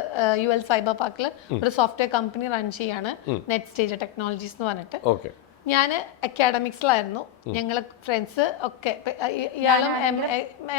UL സൈബർ പാർക്കിൽ ഒരു സോഫ്റ്റ്വെയർ കമ്പനി റൺ ചെയ്യാണ്, നെറ്റ് സ്റ്റേജ് ടെക്നോളജീസ് എന്ന് പറഞ്ഞിട്ട്. ഞാൻ അക്കാഡമിക്സിലായിരുന്നു. ഞങ്ങൾ ഫ്രണ്ട്സ് ഒക്കെ, ഇയാളും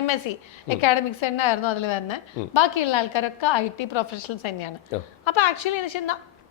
MSc അക്കാഡമിക്സ് തന്നെ ആയിരുന്നു അതിൽ വരുന്നത്. ബാക്കിയുള്ള ആൾക്കാരൊക്കെ IT പ്രൊഫഷണൽസ് തന്നെയാണ്. അപ്പൊ ആക്ച്വലി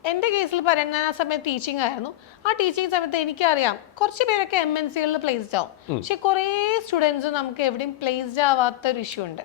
എൻ്റെ കേസിൽ പറയുന്ന ആ സമയത്ത് ടീച്ചിങ് ആയിരുന്നു. ആ ടീച്ചിങ് സമയത്ത് എനിക്കറിയാം കുറച്ച് പേരൊക്കെ MNC-കളിൽ പ്ലേസ്ഡ് ആവും, പക്ഷെ കുറേ സ്റ്റുഡൻസ് നമുക്ക് എവിടെയും പ്ലേസ്ഡ് ആവാത്ത ഒരു ഇഷ്യൂ ഉണ്ട്.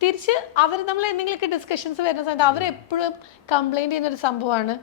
തിരിച്ച് അവർ നമ്മൾ എന്തെങ്കിലുമൊക്കെ ഡിസ്കഷൻസ് വരുന്ന സമയത്ത് അവരെപ്പോഴും കംപ്ലൈൻറ്റ് ചെയ്യുന്നൊരു സംഭവമാണ്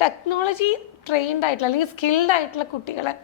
ടെക്നോളജി ട്രെയിൻഡ് ആയിട്ടുള്ള അല്ലെങ്കിൽ സ്കിൽഡ് ആയിട്ടുള്ള കുട്ടികളെ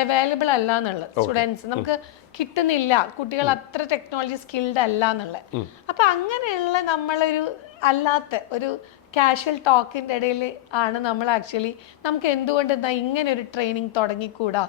അവൈലബിൾ അല്ല എന്നുള്ളത്. സ്റ്റുഡൻസ് നമുക്ക് കിട്ടുന്നില്ല, കുട്ടികൾ അത്ര ടെക്നോളജി സ്കിൽഡ് അല്ല എന്നുള്ളത്. അപ്പൊ അങ്ങനെയുള്ള നമ്മളൊരു അല്ലാത്ത ഒരു കാഷ്വൽ ടോക്കിൻ്റെ ഇടയിൽ ആണ് നമ്മൾ ആക്ച്വലി നമുക്ക് എന്തുകൊണ്ട് എന്താ ഇങ്ങനെ ഒരു ട്രെയിനിങ് തുടങ്ങിക്കൂടാ,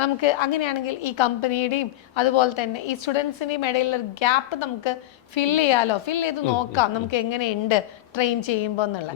നമുക്ക് അങ്ങനെയാണെങ്കിൽ ഈ കമ്പനിയുടെയും അതുപോലെ തന്നെ ഈ സ്റ്റുഡൻസിൻ്റെയും ഇടയിലുള്ള ഒരു ഗ്യാപ്പ് നമുക്ക് ഫിൽ ചെയ്ത് നോക്കാം നമുക്ക് എങ്ങനെയുണ്ട് ട്രെയിൻ ചെയ്യുമ്പോൾ എന്നുള്ള.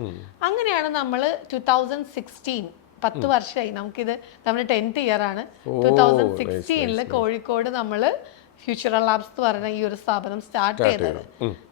അങ്ങനെയാണ് നമ്മൾ 2016, 10 വർഷമായി നമുക്കിത്, നമ്മുടെ 10th ഇയർ ആണ്, 2016 കോഴിക്കോട് നമ്മൾ ഫ്യൂച്ചർ ലാബ്സ് എന്ന് പറയുന്ന ഈ ഒരു സ്ഥാപനം സ്റ്റാർട്ട് ചെയ്തത്.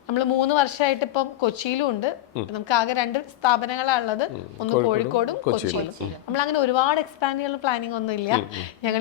നമ്മൾ 3 വർഷമായിട്ട് ഇപ്പം കൊച്ചിയിലും ഉണ്ട്. നമുക്ക് ആകെ 2 സ്ഥാപനങ്ങളാണുള്ളത്, ഒന്ന് കോഴിക്കോടും കൊച്ചിയിലും. നമ്മൾ അങ്ങനെ ഒരുപാട് എക്സ്പാൻഡ് ചെയ്യാനുള്ള പ്ലാനിങ് ഒന്നും ഇല്ല. ഞങ്ങൾ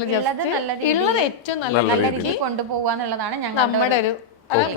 ഉള്ളത് ഏറ്റവും നല്ല രീതിക്ക് കൊണ്ടുപോകാന്നുള്ളതാണ് നമ്മുടെ ഒരു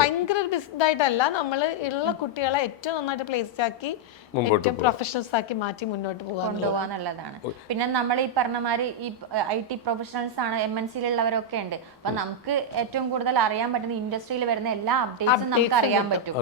ഭയങ്കര ഒരു ഇതായിട്ടല്ല, നമ്മൾ ഉള്ള കുട്ടികളെ ഏറ്റവും നന്നായിട്ട് പ്ലേസ്ഡ് ആക്കി ഏറ്റവും പ്രൊഫഷണൽസ് ആക്കി മാറ്റി മുന്നോട്ട് കൊണ്ടുപോകാന്നുള്ളതാണ്. പിന്നെ നമ്മൾ ഈ പറഞ്ഞമാതിരി ഈ IT പ്രൊഫഷണൽസ് ആണ്, MNC-ലുള്ളവരൊക്കെ ഉണ്ട്. അപ്പൊ നമുക്ക് ഏറ്റവും കൂടുതൽ അറിയാൻ പറ്റുന്ന ഇൻഡസ്ട്രിയിൽ വരുന്ന എല്ലാ അപ്ഡേറ്റ്സും നമുക്ക് അറിയാൻ പറ്റും.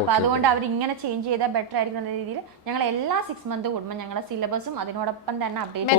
അപ്പൊ അതുകൊണ്ട് അവർ ഇങ്ങനെ ചേഞ്ച് ചെയ്താൽ ബെറ്റർ ആയിരിക്കും എന്ന രീതിയിൽ ഞങ്ങൾ എല്ലാ 6 മന്ത് കൂടുമ്പോൾ ഞങ്ങളുടെ സിലബസും അതിനോടൊപ്പം തന്നെ അപ്ഡേറ്റ്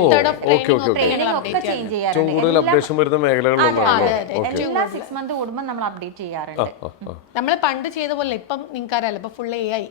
ട്രെയിനിങ് ഒക്കെ ചേഞ്ച് ചെയ്യാറുണ്ട്. എല്ലാ 6 മന്ത് കൂടുമ്പോൾ നമ്മൾ അപ്ഡേറ്റ് ചെയ്യാറുണ്ട്. നമ്മൾ പണ്ട് ചെയ്ത പോലെ ഇപ്പം നിങ്ങൾക്ക് അറിയാലോ, ഇപ്പൊ ഫുൾ AI.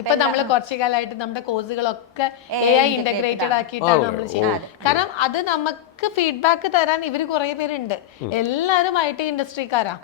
ഇപ്പൊ നമ്മള് കുറച്ചു കാലമായിട്ട് നമ്മുടെ കോഴ്സുകളൊക്കെ AI ഇന്റഗ്രേറ്റഡ് ആക്കിയിട്ടാണ് നമ്മൾ ചെയ്യുന്നത്. കാരണം അത് നമുക്ക് ഫീഡ്ബാക്ക് തരാൻ ഇവര് കുറെ പേരുണ്ട്, എല്ലാരും IT ഇൻഡസ്ട്രിക്കാരാ.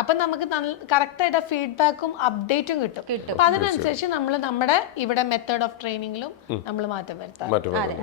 അപ്പൊ നമുക്ക് കറക്റ്റ് ആയിട്ട് ഫീഡ്ബാക്കും അപ്ഡേറ്റും കിട്ടും. അപ്പൊ അതിനനുസരിച്ച് നമ്മൾ നമ്മുടെ ഇവിടെ മെത്തേഡ് ഓഫ് ട്രെയിനിങ്ങിലും നമ്മൾ മാറ്റം വരുത്താം.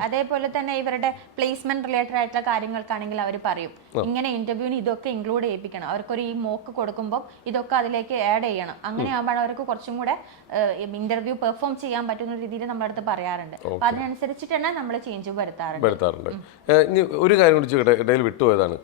അതേപോലെ തന്നെ ഇവരുടെ പ്ലേസ്മെന്റ് റിലേറ്റഡ് ആയിട്ടുള്ള കാര്യങ്ങൾക്കാണെങ്കിൽ അവർ പറയും ഇങ്ങനെ ഇന്റർവ്യൂവിന് ഇതൊക്കെ ഇൻക്ലൂഡ് ചെയ്യിപ്പിക്കണം, അവർക്കൊരു ഈ മോക്ക് കൊടുക്കുമ്പോൾ ഇതൊക്കെ അതിലേക്ക് ആഡ് ചെയ്യണം. അങ്ങനെ ആകുമ്പോൾ അവർക്ക് കുറച്ചും കൂടെ ഇന്റർവ്യൂ പെർഫോം ചെയ്യാൻ പറ്റുന്ന രീതിയിൽ നമ്മുടെ അടുത്ത് പറയാറുണ്ട്. അപ്പൊ അതിനനുസരിച്ചിട്ട് തന്നെ നമ്മൾ ചേഞ്ച് വരുത്താറുണ്ട്. ഒരു കാര്യം കൂടി ഇടയിൽ വിട്ടുപോയതാണ്,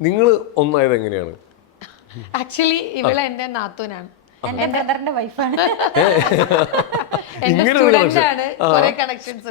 നിങ്ങൾ ഒന്നായത് എങ്ങനെയാണ്? ആക്ച്വലി ഇവളെ എന്റെ നാത്തൂനാണ്, എന്റെ ബ്രദറിന്റെ വൈഫാണ്.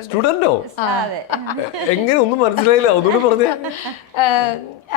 സ്റ്റുഡന്റോ? എങ്ങനെ ഒന്നും മനസ്സിലായില്ല, ഒന്നുകൂടി പറഞ്ഞേ.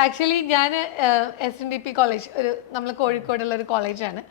ആക്ച്വലി ഞാൻ SNDP കോളേജ്, ഒരു നമ്മൾ കോഴിക്കോടുള്ള ഒരു കോളേജാണ്.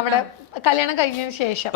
അവിടെ കല്യാണം കഴിഞ്ഞതിന് ശേഷം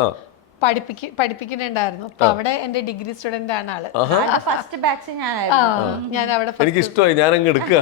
പഠിപ്പിക്കുന്നുണ്ടായിരുന്നു. അപ്പൊ അവിടെ എന്റെ ഡിഗ്രി സ്റ്റുഡന്റ് ആണ് ആള്. ഫസ്റ്റ് ബാച്ച് ഞാൻ അവിടെ എനിക്ക് ഇഷ്ടമായി, ഞാൻ അങ്ങ് എടുക്കുക.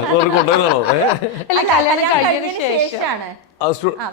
കല്യാണം കഴിഞ്ഞതിന് ശേഷമാണ്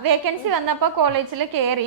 വേക്കൻസി വന്നപ്പോ കോളേജിൽ കേറി.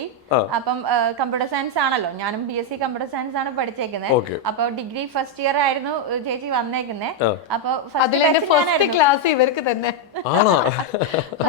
അപ്പം കമ്പ്യൂട്ടർ സയൻസ് ആണല്ലോ, ഞാനും BSc കമ്പ്യൂട്ടർ സയൻസ് ആണ് പഠിച്ചേക്കുന്നത്. അപ്പൊ ഡിഗ്രി ഫസ്റ്റ് ഇയർ ആയിരുന്നു ചേച്ചി വന്നേക്കുന്നത്. അപ്പൊ ഫസ്റ്റ് ക്ലാസ് ഇവർക്ക് തന്നെ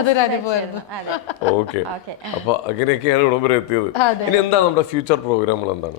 അതൊരു അനുഭവമായിരുന്നു. അപ്പൊ അങ്ങനെയൊക്കെയാണ് ഇവിടം വരെ എത്തിയത്. ഇനി എന്താണ് നമ്മുടെ ഫ്യൂച്ചർ പ്രോഗ്രാമുകൾ? എന്താണ്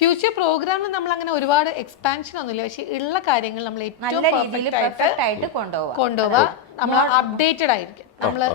ഫ്യൂച്ചർ പ്രോഗ്രാമിൽ നമ്മൾ അങ്ങനെ ഒരുപാട് എക്സ്പാൻഷൻ ഒന്നുമില്ല, പക്ഷെ ഉള്ള കാര്യങ്ങൾ നമ്മൾ ഏറ്റവും പെർഫെക്റ്റ് ആയിട്ട് കൊണ്ടുപോവാ. നമ്മൾ അപ്ഡേറ്റഡ് ആയിരിക്കും. നമ്മള്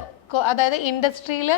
അതായത് ഇൻഡസ്ട്രിയിൽ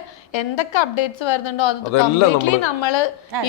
എന്തൊക്കെ അപ്ഡേറ്റ്സ് വരുന്നുണ്ടോ അത് കംപ്ലീറ്റ്ലി നമ്മൾ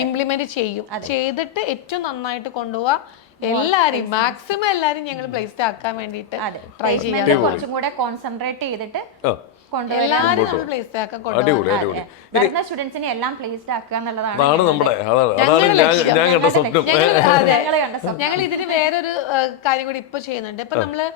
ഇംപ്ലിമെന്റ് ചെയ്തിട്ട് ഏറ്റവും നന്നായിട്ട് കൊണ്ടുപോവാ. എല്ലാരും മാക്സിമം എല്ലാരും ഞങ്ങൾ പ്ലേസ്ഡ് ആക്കാൻ വേണ്ടിയിട്ട് ട്രൈ ചെയ്യാം. കുറച്ചും കൂടെ കോൺസെൻട്രേറ്റ് ചെയ്തിട്ട് എല്ലാരും നമ്മൾ പ്ലേസ്ഡ് ആക്കാൻ കൊണ്ടുപോകാം. വരുന്ന സ്റ്റുഡൻസിനെ എല്ലാം പ്ലേസ്ഡ് ആക്കുക എന്നുള്ളതാണ് ഞങ്ങൾ ഇതിന് വേറൊരു കാര്യം കൂടി ഇപ്പൊ ചെയ്യുന്നുണ്ട്. ഇപ്പൊ നമ്മള്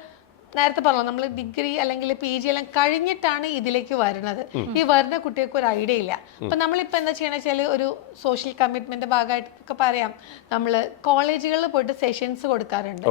നേരത്തെ പറഞ്ഞു, നമ്മൾ ഡിഗ്രി അല്ലെങ്കിൽ PG എല്ലാം കഴിഞ്ഞിട്ടാണ് ഇതിലേക്ക് വരുന്നത്. ഈ വരുന്ന കുട്ടികൾക്ക് ഒരു ഐഡിയ ഇല്ല. അപ്പൊ നമ്മളിപ്പോ എന്താ ചെയ്യണമെന്ന് വെച്ചാൽ ഒരു സോഷ്യൽ കമ്മിറ്റ്മെന്റ് ഭാഗമായിട്ടൊക്കെ പറയാം, നമ്മൾ കോളേജുകളിൽ പോയിട്ട് സെഷൻസ് കൊടുക്കാറുണ്ട്.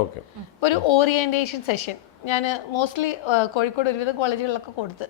ഒരു ഓറിയന്റേഷൻ സെഷൻ ഞാൻ മോസ്റ്റ്ലി കോഴിക്കോട് ഒരുവിധ കോളേജുകളിലൊക്കെ കൊടുത്ത്.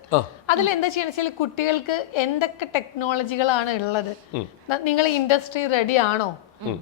അതിലെന്താ ചെയ്യണമെന്ന് വെച്ചാൽ കുട്ടികൾക്ക് എന്തൊക്കെ ടെക്നോളജികളാണ് ഉള്ളത്, നിങ്ങൾ ഇൻഡസ്ട്രി റെഡി ആണോ,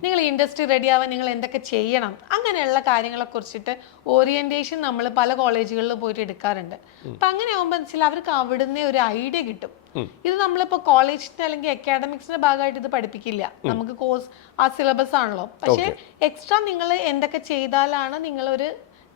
നിങ്ങൾ ഇൻഡസ്ട്രി റെഡി ആവാൻ നിങ്ങൾ എന്തൊക്കെ ചെയ്യണം, അങ്ങനെയുള്ള കാര്യങ്ങളെ കുറിച്ചിട്ട് ഓറിയന്റേഷൻ നമ്മൾ പല കോളേജുകളിൽ പോയിട്ട് എടുക്കാറുണ്ട്. അപ്പൊ അങ്ങനെ ആകുമ്പോൾ വെച്ചാൽ അവർക്ക് അവിടുന്ന് ഒരു ഐഡിയ കിട്ടും. ഇത് നമ്മളിപ്പോ കോളേജിന്റെ അല്ലെങ്കിൽ അക്കാഡമിക്സിന്റെ ഭാഗമായിട്ട് ഇത് പഠിപ്പിക്കില്ല, നമുക്ക് കോഴ്സ് ആ സിലബസ് ആണല്ലോ. പക്ഷെ എക്സ്ട്രാ നിങ്ങൾ എന്തൊക്കെ ചെയ്താലാണ് നിങ്ങളൊരു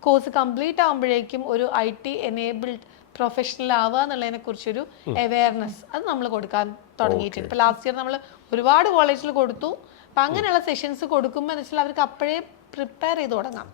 കോഴ്സ് കംപ്ലീറ്റ് ആകുമ്പോഴേക്കും ഒരു IT എനേബിൾഡ് പ്രൊഫഷണൽ ആവുക എന്നുള്ളതിനെ കുറിച്ചൊരു അവയർനെസ് അത് നമ്മൾ കൊടുക്കാൻ തുടങ്ങിയിട്ടുണ്ട്. ഇപ്പൊ ലാസ്റ്റ് ഇയർ നമ്മൾ ഒരുപാട് കോളേജിൽ കൊടുത്തു. അപ്പൊ അങ്ങനെയുള്ള സെഷൻസ് കൊടുക്കുമ്പോൾ എന്ന് വെച്ചാൽ അവർക്ക് അപ്പോഴേ പ്രിപ്പയർ ചെയ്ത് തുടങ്ങാം,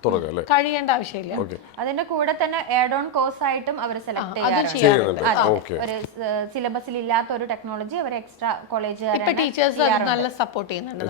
കഴിയേണ്ട ആവശ്യമില്ല. അതിന്റെ കൂടെ തന്നെ ആഡ് ഓൺ കോഴ്സ് ആയിട്ടും അവർ സെലക്ട് ചെയ്യാറുണ്ട്. ഒരു സിലബസിൽ ഇല്ലാത്ത ഒരു ടെക്നോളജി അവർ എക്സ്ട്രാ കോളേജ് ടീച്ചേഴ്സ് നല്ല സപ്പോർട്ട് ചെയ്യുന്നുണ്ട്.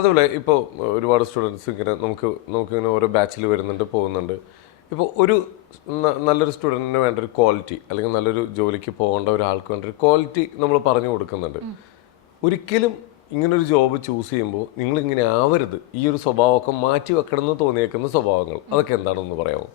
അതുപോലെ ഇപ്പോൾ ഒരുപാട് സ്റ്റുഡൻസ് ഇങ്ങനെ നമുക്ക് ഇങ്ങനെ ഓരോ ബാച്ചിൽ വരുന്നുണ്ട്, പോകുന്നുണ്ട്. ഇപ്പോൾ ഒരു നല്ലൊരു സ്റ്റുഡൻറ്റിന് വേണ്ട ഒരു ക്വാളിറ്റി, അല്ലെങ്കിൽ നല്ലൊരു ജോലിക്ക് പോകേണ്ട ഒരാൾക്ക് വേണ്ട ഒരു ക്വാളിറ്റി നമ്മൾ പറഞ്ഞു കൊടുക്കുന്നുണ്ട്. ഒരിക്കലും ഇങ്ങനൊരു ജോബ് ചൂസ് ചെയ്യുമ്പോൾ നിങ്ങൾ ഇങ്ങനെ ആവരുത്, ഈ ഒരു സ്വഭാവമൊക്കെ മാറ്റി വെക്കണം എന്ന് തോന്നിയേക്കുന്ന സ്വഭാവങ്ങൾ അതൊക്കെ എന്താണെന്ന് പറയാമോ?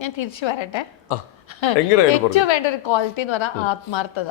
ഞാൻ തിരിച്ചു വരട്ടെ. ഏറ്റവും വേണ്ട ഒരു ക്വാളിറ്റി എന്ന് പറഞ്ഞാൽ ആത്മാർത്ഥത,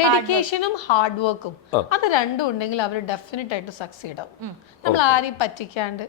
ഡെഡിക്കേഷനും ഹാർഡ് വർക്കും. അത് രണ്ടും ഉണ്ടെങ്കിൽ അവർ ഡെഫിനറ്റ് ആയിട്ട് സക്സീഡ് ആവും. നമ്മൾ ആരെയും പറ്റിക്കാണ്ട്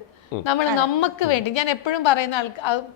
നമ്മൾ നമുക്ക് വേണ്ടി, ഞാൻ എപ്പോഴും പറയുന്ന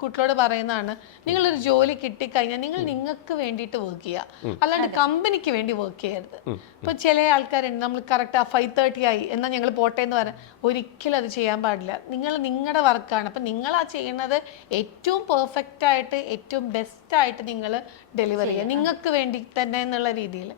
കുട്ടികളോട് പറയുന്നതാണ്, നിങ്ങളൊരു ജോലി കിട്ടിക്കഴിഞ്ഞാൽ നിങ്ങൾ നിങ്ങൾക്ക് വേണ്ടിയിട്ട് വർക്ക് ചെയ്യുക, അല്ലാണ്ട് കമ്പനിക്ക് വേണ്ടി വർക്ക് ചെയ്യരുത്. ഇപ്പൊ ചില ആൾക്കാരുണ്ട്, നമ്മൾ കറക്റ്റ് 5:30 ആയി എന്നാൽ ഞങ്ങൾ പോട്ടെ എന്ന് പറയാൻ, ഒരിക്കലും അത് ചെയ്യാൻ പാടില്ല. നിങ്ങൾ നിങ്ങളുടെ വർക്കാണ്, അപ്പൊ നിങ്ങൾ ആ ചെയ്യുന്നത് ഏറ്റവും പെർഫെക്റ്റ് ആയിട്ട് ഏറ്റവും ബെസ്റ്റ് ആയിട്ട് നിങ്ങൾ ഡെലിവർ ചെയ്യുക, നിങ്ങൾക്ക് വേണ്ടി തന്നെ എന്നുള്ള രീതിയിൽ.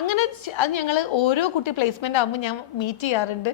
അങ്ങനെ അത് ഞങ്ങൾ ഓരോ കുട്ടി പ്ലേസ്മെന്റ് ആകുമ്പോൾ ഞാൻ മീറ്റ് ചെയ്യാറുണ്ട്.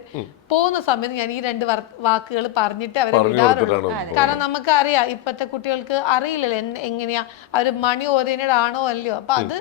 പോകുന്ന സമയത്ത് ഞാൻ ഈ 2 വാക്കുകൾ പറഞ്ഞിട്ട് അവരെ വിടാറുള്ളൂ. കാരണം നമുക്കറിയാം ഇപ്പോഴത്തെ കുട്ടികൾക്ക് അറിയില്ലല്ലോ എങ്ങനെയാ അവർ മണി ഓറിയന്റഡ് ആണോ അല്ലയോ. അപ്പൊ അത്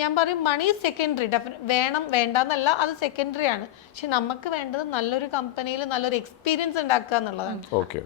ഞാൻ പറയും മണി സെക്കൻഡറി, വേണം വേണ്ടെന്നല്ല, അത് സെക്കൻഡറി ആണ്. പക്ഷെ നമുക്ക് വേണ്ടത് നല്ലൊരു കമ്പനിയിൽ നല്ലൊരു എക്സ്പീരിയൻസ് ഉണ്ടാക്കുക എന്നുള്ളതാണ്.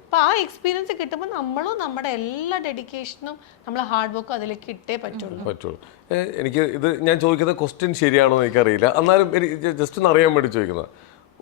അപ്പൊ ആ എക്സ്പീരിയൻസ് കിട്ടുമ്പോൾ നമ്മളും നമ്മുടെ എല്ലാ ഡെഡിക്കേഷനും നമ്മളെ ഹാർഡ് വർക്കും അതിലേക്ക് ഇട്ടേ പറ്റുള്ളൂ. എനിക്ക് ഇത് ഞാൻ ചോദിക്കുന്ന ക്വസ്റ്റ്യൻ ശരിയാണോ എന്ന് എനിക്കറിയില്ല, എന്നാലും എനിക്ക് ജസ്റ്റ് ഒന്ന് അറിയാൻ വേണ്ടി ചോദിക്കുന്നത്,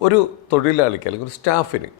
ഒരു തൊഴിലാളിക്ക് അല്ലെങ്കിൽ ഒരു സ്റ്റാഫിന്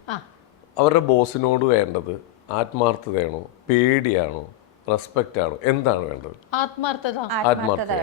അവരുടെ ബോസിനോട് വേണ്ടത് ആത്മാർത്ഥതയാണോ, പേടിയാണോ, റെസ്പെക്റ്റ് ആണോ, എന്താണ് വേണ്ടത്? ആത്മാർത്ഥത.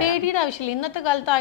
പേടിയുടെ ആവശ്യമില്ല. ഇന്നത്തെ കാലത്ത്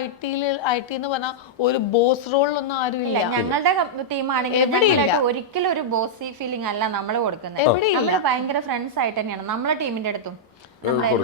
ഐ ടി എന്ന് പറഞ്ഞാൽ ഒരു ബോസ് റോളിലൊന്നും ആരും ഇല്ല. ഞങ്ങളുടെ ടീമാണെങ്കിൽ ഒരിക്കലും ഒരു ബോസി ഫീലിംഗ് അല്ല നമ്മൾ കൊടുക്കുന്നത്. നമ്മള് ഭയങ്കര ഫ്രണ്ട്സ് ആയിട്ട് തന്നെയാണ് നമ്മളെ ടീമിന്റെ അടുത്തും.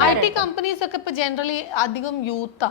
ഐ ടി കമ്പനീസ് ഒക്കെ ഇപ്പൊ ജനറലി അധികം യൂത്താ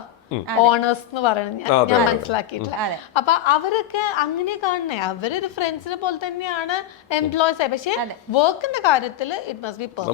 ഓണേഴ്സ് എന്ന് പറയുന്നത് ഞാൻ മനസ്സിലാക്കിയിട്ടില്ല. അപ്പൊ അവരൊക്കെ അങ്ങനെ കാണണേ, അവരൊരു ഫ്രണ്ട്സിനെ പോലെ തന്നെയാണ് എംപ്ലോയീസ് ആയി. പക്ഷെ വർക്കിന്റെ കാര്യത്തിൽ ഇറ്റ് മസ്റ്റ് ബി പെർഫെക്റ്റ്.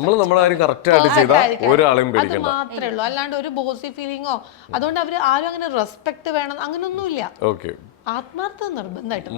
അത് മാത്രമേ ഉള്ളൂ. അല്ലാണ്ട് ഒരു ബോസി ഫീലിങ്ങോ അതുകൊണ്ട് അവര് ആരും അങ്ങനെ റെസ്പെക്ട് വേണം അങ്ങനൊന്നുമില്ല. ആത്മാർത്ഥത നിർബന്ധമായിട്ട്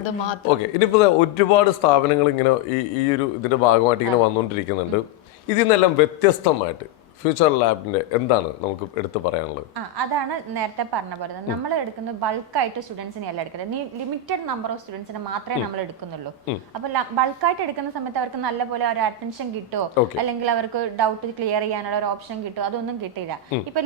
അത് മാത്രം. ഇനിയിപ്പോ ഒരുപാട് സ്ഥാപനങ്ങൾ ഇങ്ങനെ ഈ ഒരു ഇതിന്റെ ഭാഗമായിട്ട് ഇങ്ങനെ വന്നുകൊണ്ടിരിക്കുന്നുണ്ട്. ഇതിൽ നിന്നെല്ലാം വ്യത്യസ്തമായിട്ട് ഫ്യൂച്ചർ ലാബിന്റെ എന്താണ് നമുക്ക് എടുത്തു പറയാനുള്ളത്? അതാണ് നേരത്തെ പറഞ്ഞ പോലെ നമ്മൾ എടുക്കുന്നത് ബൾക്കായിട്ട് സ്റ്റുഡൻസിനെ അല്ല എടുക്കുന്നത്. ലിമിറ്റഡ് നമ്പർ ഓഫ് സ്റ്റുഡൻസിനെ മാത്രമേ നമ്മൾ എടുക്കുന്നുള്ളൂ. അപ്പൊ ബൾക്കായിട്ട് എടുക്കുന്ന സമയത്ത് അവർക്ക് നല്ലപോലെ ഒരു അറ്റൻഷൻ കിട്ടുമോ, അല്ലെങ്കിൽ അവർക്ക് ഡൗട്ട് ക്ലിയർ ചെയ്യാനുള്ള ഒരു ഓപ്ഷൻ കിട്ടുമോ, അതൊന്നും കിട്ടില്ല. ഇപ്പൊ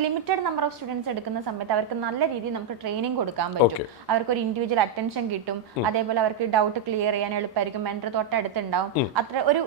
ലിമിറ്റഡ് നമ്പർ ഓഫ് സ്റ്റുഡൻസ് എടുക്കുന്ന സമയത്ത് അവർക്ക് നല്ല രീതിയിൽ നമുക്ക് ട്രെയിനിങ് കൊടുക്കാൻ പറ്റും. അവർക്ക് ഒരു ഇൻഡിവിജ്വൽ അറ്റൻഷൻ കിട്ടും. അതേപോലെ അവർക്ക് ഡൗട്ട് ക്ലിയർ ചെയ്യാൻ എളുപ്പമായിരിക്കും. മെന്റർ തൊട്ടടുത്തുണ്ടാവും. അത്ര ഒരു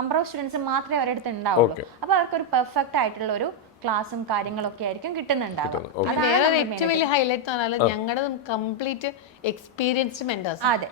നമ്പർ ഓഫ് സ്റ്റുഡൻസ് മാത്രമേ അവരുടെ ഉണ്ടാവുള്ളൂ. അപ്പൊ അവർക്കൊരു പെർഫെക്റ്റ് ആയിട്ടുള്ള ഒരു ക്ലാസും കാര്യങ്ങളൊക്കെ ആയിരിക്കും കിട്ടുന്നുണ്ടാവും. വേറെ ഏറ്റവും വലിയ ഹൈലൈറ്റ് എന്ന് പറഞ്ഞാൽ ഞങ്ങളുടെ കംപ്ലീറ്റ് എക്സ്പീരിയൻസ്ഡ് മെന്റേഴ്സ്. അതെ,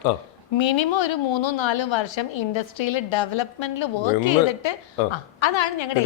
മിനിമം ഒരു 3-4 വർഷം ഇൻഡസ്ട്രിയിൽ ഡെവലപ്മെന്റിൽ വർക്ക് ചെയ്തിട്ട് അതാണ് ഞങ്ങളുടെ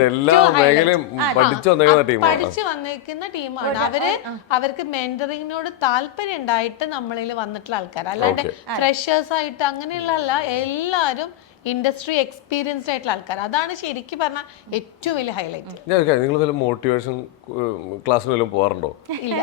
പഠിച്ചു വന്നിരിക്കുന്ന ടീമാണ്. അവർക്ക് മെന്ററിങ്ങിനോട് താല്പര്യം ഉണ്ടായിട്ട് നമ്മളിൽ വന്നിട്ടുള്ള ആൾക്കാർ, അല്ലാണ്ട് ഫ്രഷേഴ്സ് ആയിട്ട് അങ്ങനെയുള്ള എല്ലാവരും ഇൻഡസ്ട്രി എക്സ്പീരിയൻസ്ഡ് ആയിട്ടുള്ള ആൾക്കാർ. അതാണ് ശരിക്കും പറഞ്ഞാൽ ഏറ്റവും വലിയ ഹൈലൈറ്റ്. നിങ്ങൾ വല്ല മോട്ടിവേഷൻ ക്ലാസ്സിന് വല്ലതും പോകാറുണ്ടോ?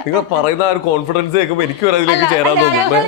നിങ്ങൾ പറയുന്ന ആ ഒരു കോൺഫിഡൻസ് കേൾക്കുമ്പോൾ എനിക്ക് അതിലേക്ക് ചേരാൻ തോന്നുന്നു.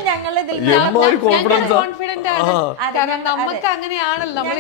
കോൺഫിഡന്റ് ആണ്, കാരണം നമുക്ക് അങ്ങനെയാണല്ലോ നമ്മൾ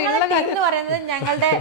പറയുന്നത് ഞങ്ങളുടെ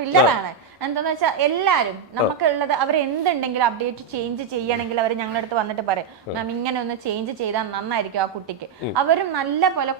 പില്ലറാണ്. എന്താന്ന് വെച്ചാൽ എല്ലാരും നമുക്കുള്ളത് അവരെന്തുണ്ടെങ്കിലും അപ്ഡേറ്റ് ചേഞ്ച് ചെയ്യണമെങ്കിൽ അവർ ഞങ്ങളുടെ അടുത്ത് വന്നിട്ട് പറയും, മാം ഇങ്ങനെ ഒന്ന് ചേഞ്ച് ചെയ്താൽ നന്നായിരിക്കും ആ കുട്ടിക്ക്. അവരും നല്ല പോലെ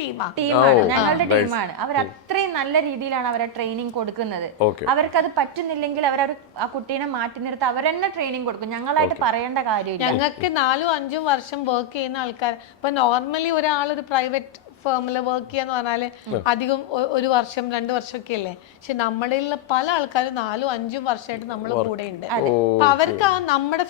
ടീമാണ്, ഞങ്ങളുടെ ടീമാണ്. അവർ അത്രയും നല്ല രീതിയിലാണ് അവരെ ട്രെയിനിങ് കൊടുക്കുന്നത്. അവർക്കത് പറ്റുന്നില്ലെങ്കിൽ അവർ ആ കുട്ടീനെ മാറ്റി നിർത്തി അവരെന്നെ ട്രെയിനിങ് കൊടുക്കും. ഞങ്ങളായിട്ട് പറയേണ്ട കാര്യമില്ല. ഞങ്ങൾക്ക് 4-5 വർഷം വർക്ക് ചെയ്യുന്ന ആൾക്കാർ, ഇപ്പൊ നോർമലി ഒരാളൊരു പ്രൈവറ്റ് ഫേമിൽ വർക്ക് ചെയ്യാന്ന് പറഞ്ഞാല് അധികം 1 വർഷം 2 വർഷമൊക്കെ അല്ലേ. പക്ഷെ നമ്മളിലുള്ള പല ആൾക്കാരും 4-5 വർഷമായിട്ട് നമ്മളെ കൂടെ ഉണ്ട്. അപ്പൊ അവർക്ക് ആ നമ്മുടെ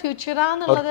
ഫ്യൂച്ചറാന്നുള്ളത്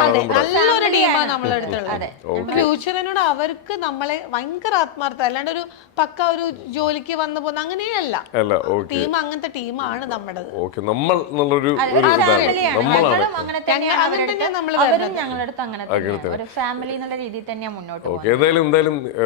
അതെ നല്ലൊരു ടീമാണ് നമ്മളെ അടുത്തുള്ളത്. ഫ്യൂച്ചറിനോട് അവർക്ക് നമ്മളെ ഭയങ്കര ആത്മാർത്ഥ, അല്ലാണ്ട് ഒരു പക്ക ഒരു ജോലിക്ക് വന്നു പോകുന്ന അങ്ങനെയല്ല. ടീം അങ്ങനത്തെ ടീമാണ് നമ്മുടെ.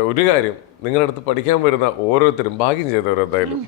ഒരു കാര്യം, നിങ്ങളുടെ അടുത്ത് പഠിക്കാൻ വരുന്ന ഓരോരുത്തരും ഭാഗ്യം ചെയ്തവരെന്തായാലും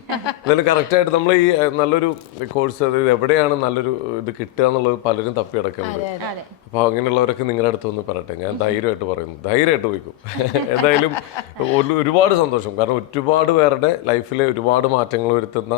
കറക്റ്റായിട്ട് നമ്മൾ ഈ നല്ലൊരു കോഴ്സ്, അതായത് എവിടെയാണ് നല്ലൊരു ഇത് കിട്ടുക എന്നുള്ളത് പലരും തപ്പി അടക്കുന്നുണ്ട്. അപ്പോൾ അങ്ങനെയുള്ളവരൊക്കെ നിങ്ങളുടെ അടുത്ത് ഒന്ന് പറയട്ടെ. ഞാൻ ധൈര്യമായിട്ട് പറയുന്നു, ധൈര്യമായിട്ട് പോയിക്കും. എന്തായാലും ഒരുപാട് സന്തോഷം, കാരണം ഒരുപാട് പേരുടെ ലൈഫിൽ ഒരുപാട് മാറ്റങ്ങൾ വരുത്തുന്ന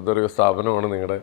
ഇതൊരു സ്ഥാപനമാണ് നിങ്ങളുടെ.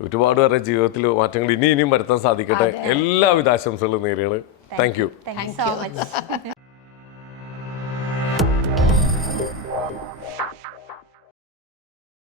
ഒരുപാട് പേരുടെ ജീവിതത്തിൽ മാറ്റങ്ങൾ ഇനിയും വരുത്താൻ സാധിക്കട്ടെ. എല്ലാവിധ ആശംസകളും നേരെയാണ്. Thank you.